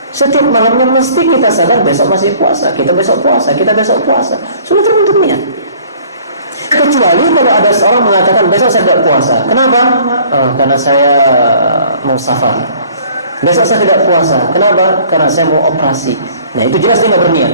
Setiap malamnya mesti kita sadar besok masih puasa, kita besok puasa. Sudah terbentuk niat. Kecuali kalau ada seorang mengatakan besok saya tidak puasa. Kenapa? Karena saya mau safar. Besok saya tidak puasa. Kenapa? Karena saya mau operasi. Nah, itu jelas dia tidak berniat.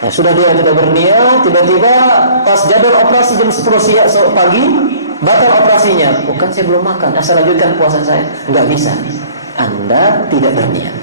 Nah, sudah dia tidak berniat, tiba-tiba pas jadwal operasi jam 10 siang pagi, batal operasinya. Bukan, saya belum makan, asal lanjutkan puasa saya. Enggak bisa. Anda tidak berniat.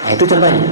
Nah, itu contohnya.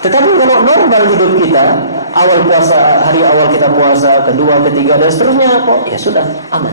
Tetapi kalau normal hidup kita, awal puasa, hari awal kita puasa, kedua, ketiga, dan seterusnya, kok ya sudah aman.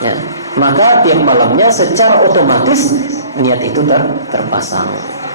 Ya. Maka tiap malamnya secara otomatis niat itu terpasang.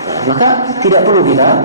Nah, maka tidak perlu kita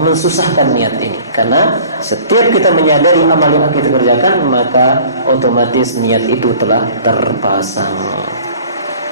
mensusahkan niat ini, karena setiap kita menyadari amal yang kita kerjakan, maka otomatis niat itu telah terpasang.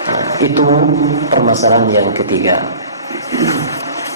Nah, itu permasalahan yang ketiga.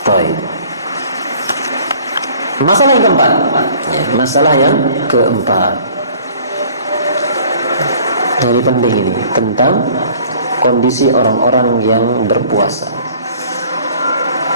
Baik. Masalah yang keempat. Ya, masalah yang keempat. Ini penting ini, tentang kondisi orang-orang yang berpuasa.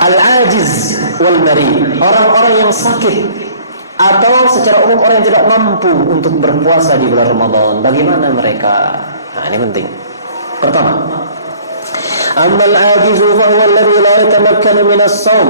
Al-ajiz wal mari, orang-orang yang sakit atau secara umum orang yang tidak mampu untuk berpuasa di bulan Ramadan. Bagaimana mereka? Nah, ini penting. Pertama, ammal ajizu fa huwa alladhi la yatamakkanu min as-shaum.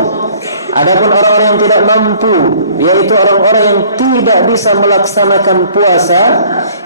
Adapun orang-orang yang tidak mampu, yaitu orang-orang yang tidak bisa melaksanakan puasa,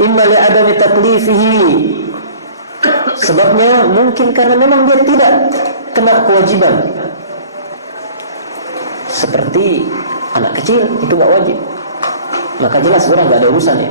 imma li adami taklifihi. Sebabnya mungkin karena memang dia tidak kena kewajiban. Seperti anak kecil itu enggak wajib. Maka jelas orang enggak ada urusannya.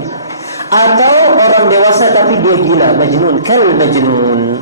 Atau orang dewasa tapi dia gila, majnun, kal majnun.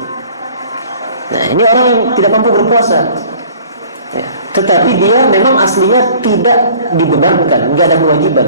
Nah, ini orang yang tidak mampu berpuasa ya. Tetapi dia memang aslinya tidak dibebankan, enggak ada kewajiban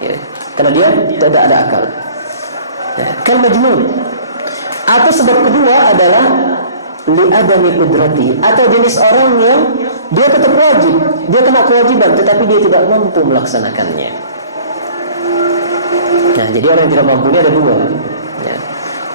ya. Karena dia tidak ada akal ya. Kal majnun. Atau sebab kedua adalah li adami qudrati, atau jenis orang yang dia tetap wajib, dia kena kewajiban tetapi dia tidak mampu melaksanakannya. Nah, jadi orang yang tidak mampu ini ada dua ya.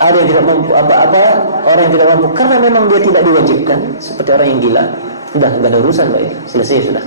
Ada yang tidak mampu orang yang tidak mampu karena memang dia tidak diwajibkan, seperti orang yang gila. Sudah enggak ada urusan, baik, selesai sudah.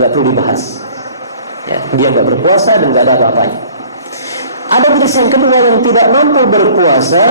Enggak perlu dibahas. Ya, dia enggak berpuasa dan enggak ada apa-apanya. Ada jenis yang kedua yang tidak mampu berpuasa,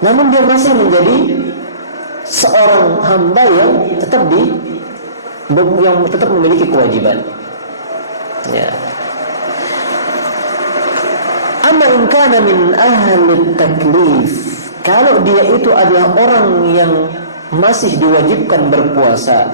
namun dia masih menjadi seorang hamba yang tetap memiliki kewajiban. Ya. Amma in kana min ahli taklif, kalau dia itu adalah orang yang masih diwajibkan berpuasa,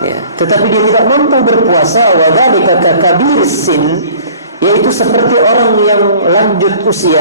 Ya, tetapi dia tidak mampu berpuasa, wadzalika kakabiris sin, yaitu seperti orang yang lanjut usia,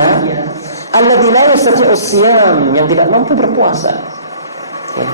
alladzi la yastati'u siyam, yang tidak mampu berpuasa. Ya.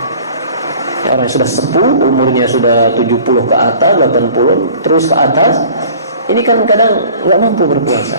Orang yang sudah sepuh, umurnya sudah 70 ke atas, 80 terus ke atas, ini kan kadang nggak mampu berpuasa.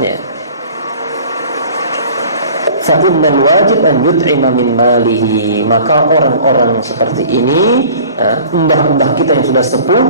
Ya. Fa'innal wajib an yut'ima min malihi, maka orang-orang seperti ini, mbah-mbah kita yang sudah sepuh,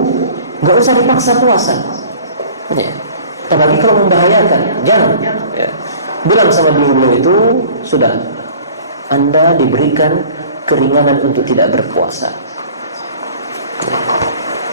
nggak usah dipaksa puasa. Ya. Apalagi kalau membahayakan, jangan. Ya. Bilang sama beliau itu, sudah, Anda diberikan keringanan untuk tidak berpuasa.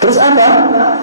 Terus apa?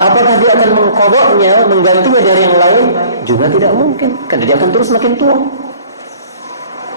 Apakah dia akan mengqadanya, menggantinya dari yang lain? Juga tidak mungkin, karena dia akan terus makin tua.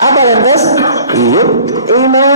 Apa lantas? Yut'ima,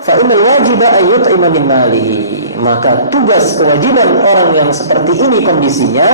fa innal wajiba ay yut'ima min malihi. Maka tugas kewajiban orang yang seperti ini kondisinya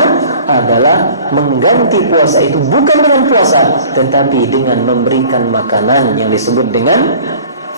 adalah mengganti puasa itu bukan dengan puasa, tetapi dengan memberikan makanan yang disebut dengan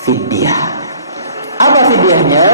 fidyah. Apa fidyahnya?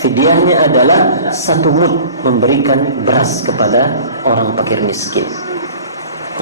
Fidyahnya adalah 1 mud, memberikan beras kepada orang fakir miskin.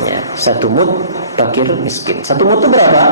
Ya, 1 mud fakir miskin. 1 mud itu berapa?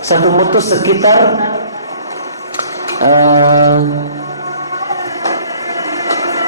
1 mud itu sekitar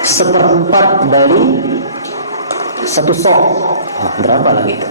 1/4 dari 1 sok. Berapa lagi itu?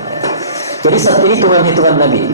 Jadi ini hitungan Nabi.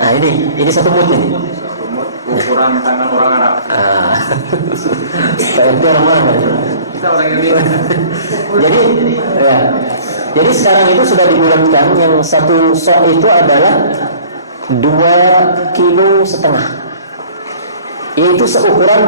Nah, ini 1 mud ini. Ukuran tangan orang Arab. Itu orang mana? Kita orang Indonesia. Jadi sekarang itu sudah dibulatkan, yang 1 sok itu adalah 2,5 kilo. Yaitu seukuran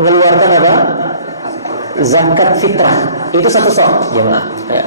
mengeluarkan apa? Zakat fitrah. Itu 1 sok, jemaah. Ya.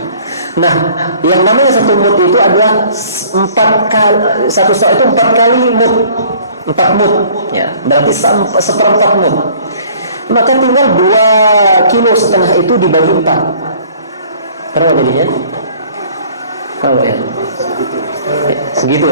Nah, yang namanya 1 mud itu adalah 4 kali, 1 sok itu 4 kali mud. 4 mud, ya, berarti 1/4 mud. Maka tinggal 2,5 kilo itu dibagi 4. Berapa jadinya? Kalau ya, segitu.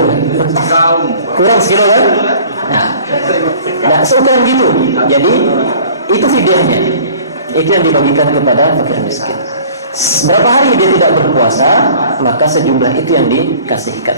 Kurang segitu kan? Nah, seukuran gitu. Jadi itu fidyahnya. Itu yang dibagikan kepada fakir miskin. Berapa hari dia tidak berpuasa, maka sejumlah itu yang dikasihkan.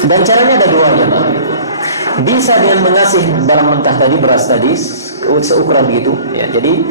Dan caranya ada 2, jemaah. Bisa dengan mengasih barang mentah tadi, beras tadi seukuran begitu, ya. Jadi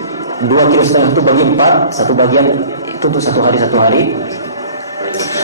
2,5 kilo itu bagi 4, 1 bagian itu untuk 1 hari.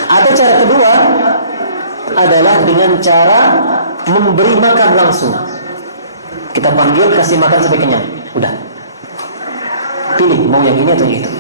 Atau cara kedua adalah dengan cara memberi makan langsung. Kita panggil, kasih makan sampai kenyang. Udah. Pilih mau yang ini atau yang itu.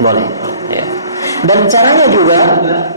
Boleh. Ya. Dan caranya juga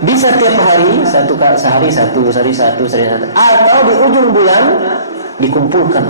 bisa tiap hari, sehari satu, atau di ujung bulan dikumpulkan.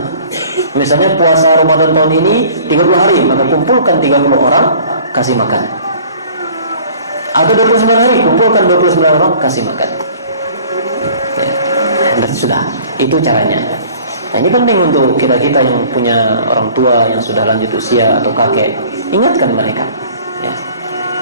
Misalnya puasa Ramadan tahun ini 30 hari, maka kumpulkan 30 orang, kasih makan. Atau 29 hari, kumpulkan 29 orang, kasih makan. Ya. Dan sudah, itu caranya. Nah, ini penting untuk kita-kita yang punya orang tua yang sudah lanjut usia atau kakek, ingatkan mereka. Ya.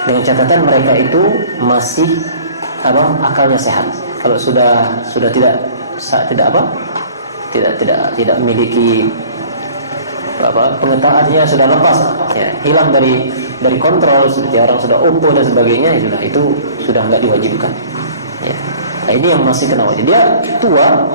Dengan catatan mereka itu masih akalnya sehat. Kalau sudah tidak memiliki pengetahuannya sudah lepas, ya, hilang dari kontrol, seperti orang sudah umpuh dan sebagainya, ya sudah, itu sudah nggak diwajibkan. Ya. Nah, ini yang masih kena wajib. Dia tua,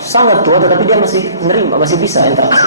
sangat tua, tetapi dia masih menerima, masih bisa interaksi.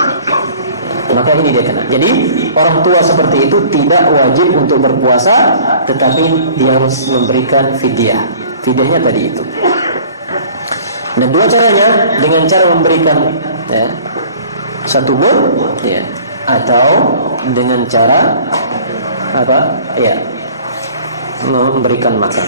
Maka ini dia kena. Jadi orang tua seperti itu tidak wajib untuk berpuasa, tetapi dia harus memberikan fidyah. Fidyahnya tadi itu. Dan 2 caranya, dengan cara memberikan, ya, 1 mud, ya, atau dengan cara ya, memberikan makan.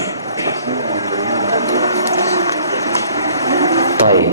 Baik.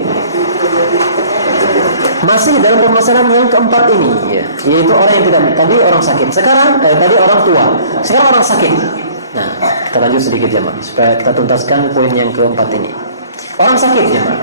Masih dalam permasalahan yang keempat ini, ya, yaitu orang yang tidak, tadi orang sakit, sekarang tadi orang tua, sekarang orang sakit. Nah, kita lanjut sedikit, jemaah, supaya kita tuntaskan poin yang keempat ini. Orang sakit, jemaah.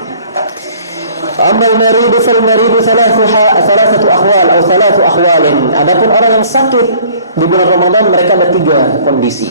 Amal maridu fal maridu thalathatu ahwal atau thalathu ahwalin. Adapun orang yang sakit di bulan Ramadan, mereka ada 3 kondisi.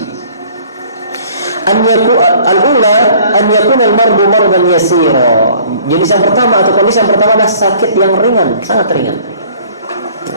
Al-ula an yakuna al-mardu mardan yasira. Jenis yang pertama atau kondisi yang pertama adalah sakit yang ringan, sangat ringan.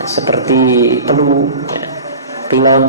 seperti flu, pilek,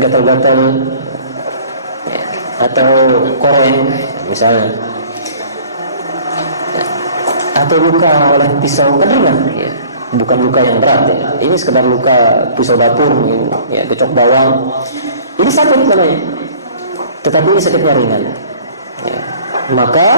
gatal-gatal, atau koreng misalnya, atau luka oleh pisau kan ringan, bukan luka yang berat ya. Ini sekedar luka pisau dapur, gecok bawang, ini sakit namanya, tetapi ini sakitnya ringan. Maka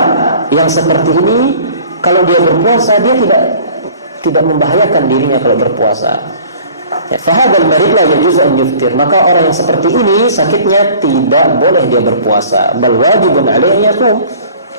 yang seperti ini kalau dia berpuasa dia tidak membahayakan dirinya kalau berpuasa. Fahadal marid la yajuzu an yuftir. Maka orang yang seperti ini sakitnya tidak boleh dia berpuasa. Bal wajibun alaihi yaqum.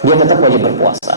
Dia tetap wajib berpuasa.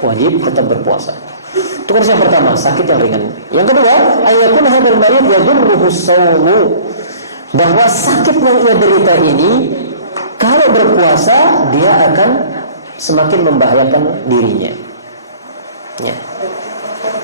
Wajib tetap berpuasa. Itu yang pertama, sakit yang ringan. Yang kedua, ayakun hadal marid yadurruhu shaumu. Bahwa sakit yang ia derita ini kalau berpuasa dia akan semakin membahayakan dirinya.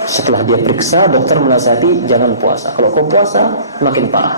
Setelah dia periksa, dokter menasihati jangan puasa. Kalau kau puasa makin parah.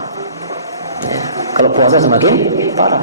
Kalau puasa semakin parah.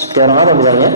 Seperti orang apa misalnya?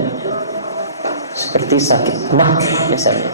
Seperti sakit mah misalnya.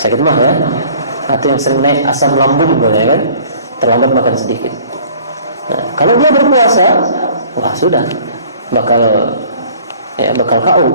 Sakit mah ya. Atau yang sering naik asam lambung kan? Terlambat makan sedikit. Nah, kalau dia berpuasa, wah sudah bakal KO.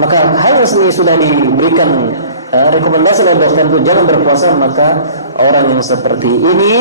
Maka hal yang sudah diberikan rekomendasi oleh dokter itu jangan berpuasa, maka orang yang seperti ini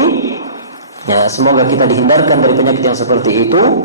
semoga kita dihindarkan dari penyakit yang seperti itu,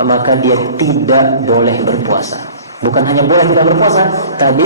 maka dia tidak boleh berpuasa. Bukan hanya boleh tidak berpuasa, tapi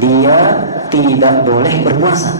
dia tidak boleh berpuasa.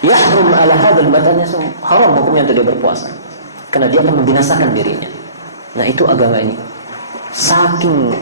Yahrum ala hadzal badannya, haram hukumnya untuk dia berpuasa. Karena dia akan membinasakan dirinya. Nah, itu agama ini. Saking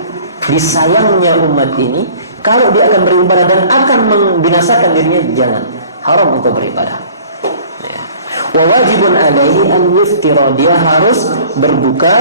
disayangnya umat ini, kalau dia akan beribadah dan akan membinasakan dirinya, jangan. Haram untuk beribadah. Wa wajibun alaihi an yuftira. Dia harus berbuka,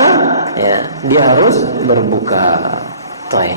dia harus berbuka. Baik.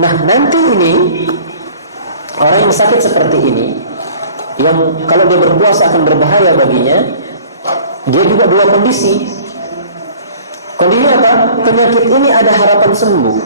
Nah, nanti ini orang yang sakit seperti ini, yang kalau dia berpuasa akan berbahaya baginya, dia juga dua kondisi. Kondisi apa? Penyakit ini ada harapan sembuh.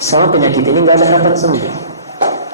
Sama penyakit ini nggak ada harapan sembuh.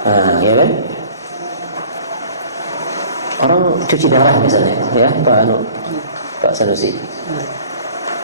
Nah, ya kan? Orang cuci darah misalnya, ya Pak Sanusi.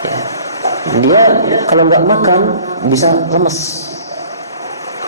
Ya. Dia kalau nggak makan bisa lemes.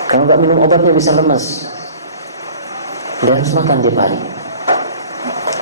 Kalau nggak minum obatnya bisa lemes. Dia harus makan tiap hari.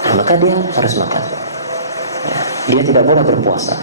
Nah, maka dia harus makan. Ya. Dia tidak boleh berpuasa.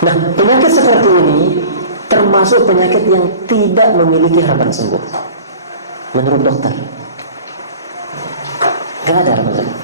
Nah, penyakit seperti ini termasuk penyakit yang tidak memiliki harapan sembuh menurut dokter. Gak ada harapan sembuh.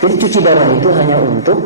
Jadi cuci darah itu hanya untuk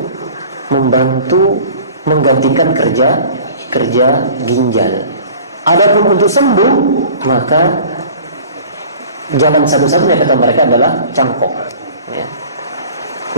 membantu menggantikan kerja ginjal. Adapun untuk sembuh, maka jalan satu-satunya kata mereka adalah cangkok.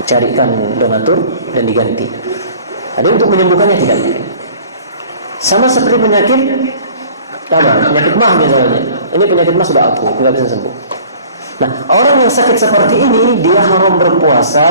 Carikan donatur dan diganti. Ada untuk menyembuhkannya tidak. Sama seperti penyakit mah misalnya. Ini penyakit mah sudah akut, nggak bisa sembuh. Nah, orang yang sakit seperti ini dia haram berpuasa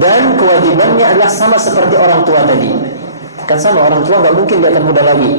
dan kewajibannya adalah sama seperti orang tua tadi. Kan sama, orang tua nggak mungkin dia akan muda lagi.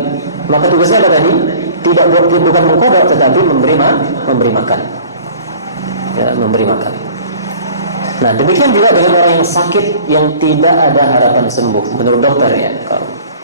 Maka tugasnya apa tadi? Tidak bukan mengqada tetapi memberi makan. Ya, memberi makan. Nah, demikian juga dengan orang yang sakit yang tidak ada harapan sembuh menurut dokter ya.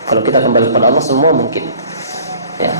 Kalau kita kembali kepada Allah semua mungkin. Ya.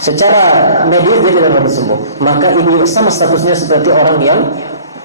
Secara medis dia tidak dapat sembuh. Maka ini sama statusnya seperti orang yang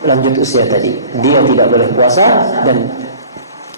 lanjut usia tadi. Dia tidak boleh puasa dan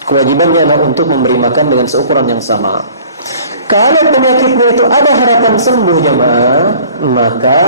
kewajibannya adalah untuk memberi makan dengan seukuran yang sama. Kalau penyakitnya itu ada harapan sembuh jemaah, maka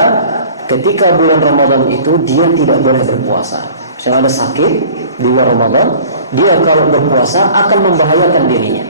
ketika bulan Ramadan itu dia tidak boleh berpuasa. Misalnya ada sakit di luar Ramadan, dia kalau berpuasa akan membahayakan dirinya,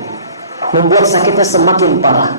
membuat sakitnya semakin parah.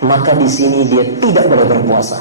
Maka di sini dia tidak boleh berpuasa.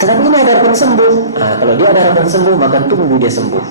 Tetapi ini ada harapan sembuh. Nah, kalau dia ada harapan sembuh, maka tunggu dia sembuh.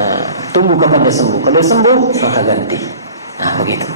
Nah, tunggu kapan dia sembuh. Kalau dia sembuh, maka ganti. Nah, begitu.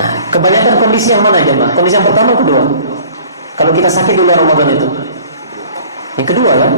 Nah, kebanyakan kondisi yang mana jemaah? Kondisi yang pertama, kedua. Kalau kita sakit di luar Ramadan itu, yang kedua kan,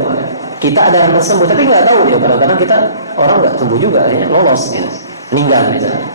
kita ada harapan sembuh, tapi nggak tahu ya. Kadang-kadang kita orang nggak sembuh juga, ya, lolos, ya, meninggal misalnya.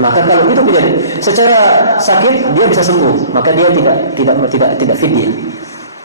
Maka kalau itu kejadian, secara sakit dia bisa sembuh, maka dia tidak fidyah.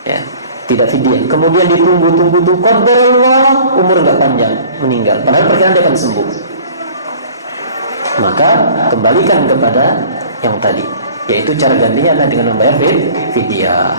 Ya. tidak fidyah. Kemudian ditunggu qadarullah umur nggak panjang, meninggal. Padahal perkiraan dia akan sembuh. Maka kembalikan kepada yang tadi, yaitu cara gantinya adalah dengan membayar fidyah.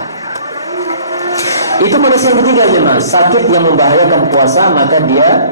Itu kondisi yang ketiga jemaah, sakit yang membahayakan puasa maka dia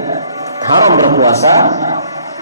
haram berpuasa.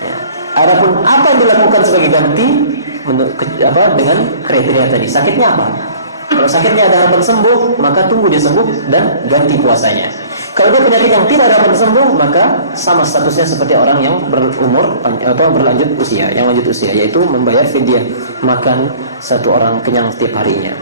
Ya. Adapun apa yang dilakukan sebagai ganti dengan kriteria tadi, sakitnya apa? Kalau sakitnya ada harapan sembuh, maka tunggu dia sembuh dan ganti puasanya. Kalau dia penyakit yang tidak ada harapan sembuh, maka sama statusnya seperti orang yang berumur atau berlanjut usia, yaitu membayar fidyah, makan satu orang kenyang setiap harinya.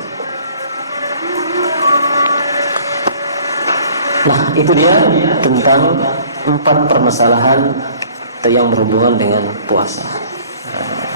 Nah, itu dia tentang 4 permasalahan yang berhubungan dengan puasa.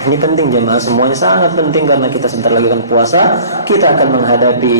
Ini penting jemaah, semuanya sangat penting karena kita sebentar lagi akan puasa. Kita akan menghadapi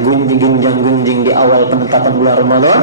gunjing di awal penetapan bulan Ramadan.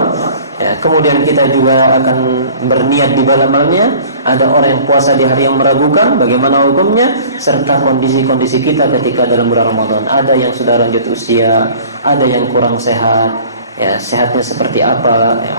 Ya, kemudian kita juga akan berniat di malamnya. Ada orang yang puasa di hari yang meragukan, bagaimana hukumnya, serta kondisi-kondisi kita ketika dalam bulan Ramadan. Ada yang sudah lanjut usia, ada yang kurang sehat. Ya, sehatnya seperti apa? Ya.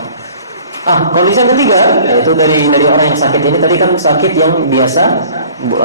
Kondisi yang ketiga yaitu dari orang yang sakit ini tadi kan sakit yang biasa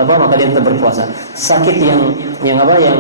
maka dia tetap berpuasa. Sakit yang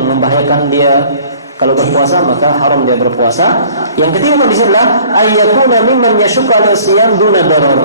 membahayakan dia kalau berpuasa maka haram dia berpuasa. Yang ketiga kondisi adalah ayyakuna mimman yashqa al-siyam duna darar.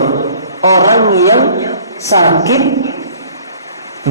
Orang yang sakit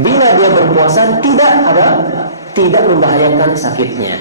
bila dia berpuasa tidak membahayakan sakitnya.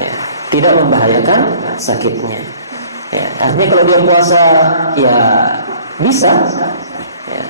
Ya, tidak membahayakan sakitnya. Ya, artinya kalau dia puasa ya bisa. Ya.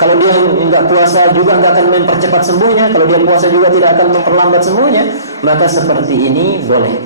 Kalau dia nggak puasa juga nggak akan mempercepat sembuhnya. Kalau dia puasa juga tidak akan memperlambat sembuhnya. Maka seperti ini boleh.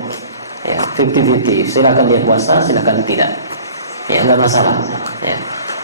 Ya, 50-50. Silakan dia puasa, silakan tidak. Ya, nggak masalah. Ya.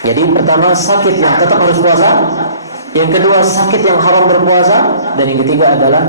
Jadi pertama sakit yang tetap harus puasa. Yang kedua sakit yang haram berpuasa. Dan yang ketiga adalah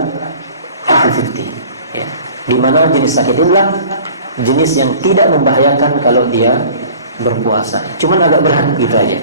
50-50. Ya. Di mana jenis sakit inilah jenis yang tidak membahayakan kalau dia berpuasa. Cuman agak berat gitu aja.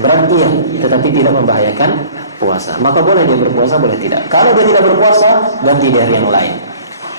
Berat iya, tetapi tidak membahayakan puasa. Maka boleh dia berpuasa, boleh tidak. Kalau dia tidak berpuasa, ganti di hari yang lain.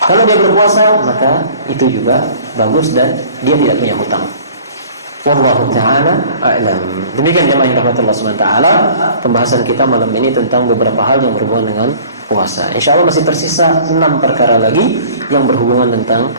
Kalau dia berpuasa, maka itu juga bagus dan dia tidak punya hutang. Wallahu ta'ala a'lam. Demikian jemaah yang rahmatullah subhanahu wa ta'ala, pembahasan kita malam ini tentang beberapa hal yang berhubungan dengan puasa. Insyaallah masih tersisa 6 perkara lagi yang berhubungan tentang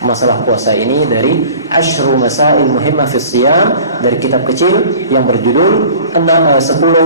masalah puasa ini dari Ashru Masail Muhimmah fi Shiyam, dari kitab kecil yang berjudul 10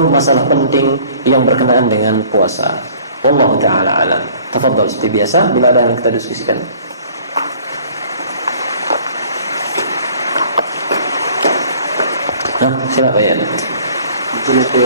masalah penting yang berkenaan dengan puasa. Wallahu ta'ala alam. Tafadhal seperti biasa bila ada yang kita diskusikan. Silakan ya. Mungkin itu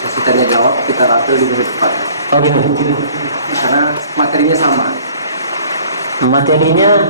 sesi tanya jawab kita ratil di menit depan. Oh gitu. Karena materinya sama. Materinya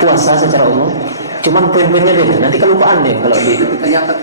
puasa secara umum, cuman poin-poinnya beda. Nanti kelupaan deh kalau di. Kita nyatet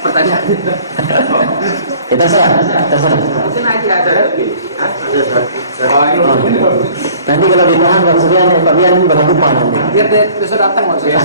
pertanyaan. Ya, terserah. Mungkin lagi ada lagi. Nanti kalau ditahan Pak Bian bakal lupa nanti. Biar dia besok datang maksudnya.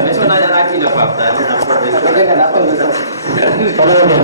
Besok nanya lagi dong Pak. Dia nggak datang besok. Kalau udah.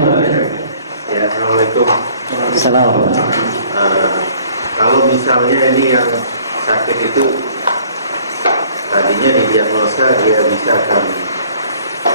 Ya, assalamualaikum. Assalamualaikum. Kalau misalnya ini yang sakit itu tadinya didiagnosa dia bisa akan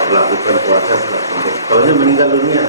melakukan puasa setelah sembuh. Kalau dia meninggal dunia,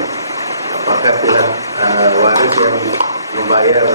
apakah pihak waris yang membayar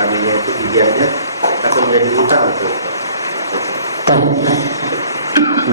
anunya itu fidyahnya akan menjadi hutang atau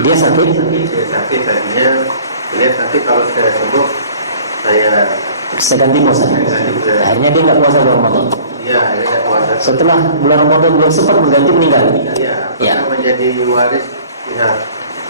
Dia sakit? Dia sakit tadinya, dia sakit kalau saya sembuh saya ganti puasa. Akhirnya dia nggak puasa bulan Ramadan. Iya, akhirnya puasa. Setelah bulan Ramadan belum sempat mengganti meninggal. Iya, Ya. menjadi waris pihak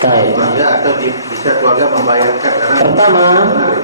Baik. keluarga atau bisa keluarga membayarkan karena Pertama,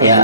ya,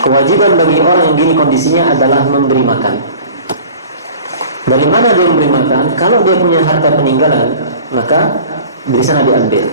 kewajiban bagi orang yang gini kondisinya adalah memberi makan. Dari mana dia memberi makan? Kalau dia punya harta peninggalan, maka dari sana diambil.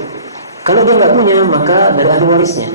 Kalau dia nggak punya, maka dari ahli warisnya.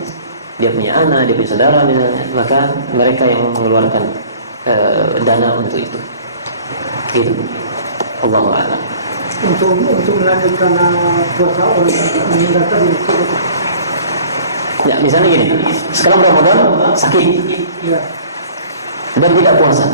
Dia punya anak, dia punya saudara misalnya, maka mereka yang mengeluarkan dana untuk itu. Gitu. Allahu a'lam. Untuk melanjutkan puasa orang meninggal tadi. Ya, misalnya gini, sekarang Ramadan sakit Ya. dan tidak puasa.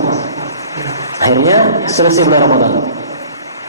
Akhirnya selesai bulan Ramadan.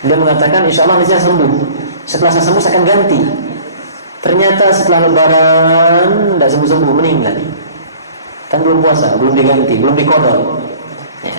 Dia mengatakan insya Allah nanti saya sembuh. Setelah saya sembuh saya akan ganti. Ternyata setelah lebaran tidak sembuh-sembuh, meninggal. Kan belum puasa, belum diganti, belum dikodok. Ya.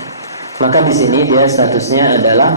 Maka di sini dia statusnya adalah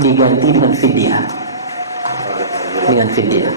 diganti dengan fidyah. Dengan fidyah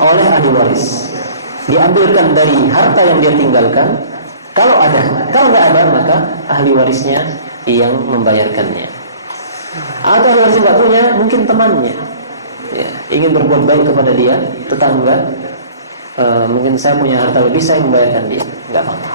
oleh ahli waris. Diambilkan dari harta yang dia tinggalkan. Kalau ada, kalau nggak ada maka ahli warisnya yang membayarkannya. Atau ahli warisnya nggak punya, mungkin temannya. Ya, ingin berbuat baik kepada dia, tetangga. Mungkin saya punya harta lebih, saya membayarkan dia, nggak apa-apa.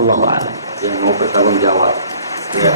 Allahu a'lam. Yang mau bertanggung jawab. Ya.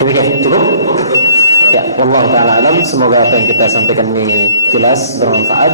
Demikian cukup. Ya, wallahu taala alam. Semoga apa yang kita sampaikan ini jelas, bermanfaat,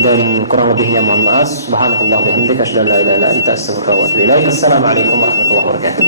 dan kurang lebihnya mohon maaf. Subhanallah wa bihamdika asyhadu an la ilaha illa anta astaghfiruka wa atubu ilaik. Assalamualaikum warahmatullahi wabarakatuh.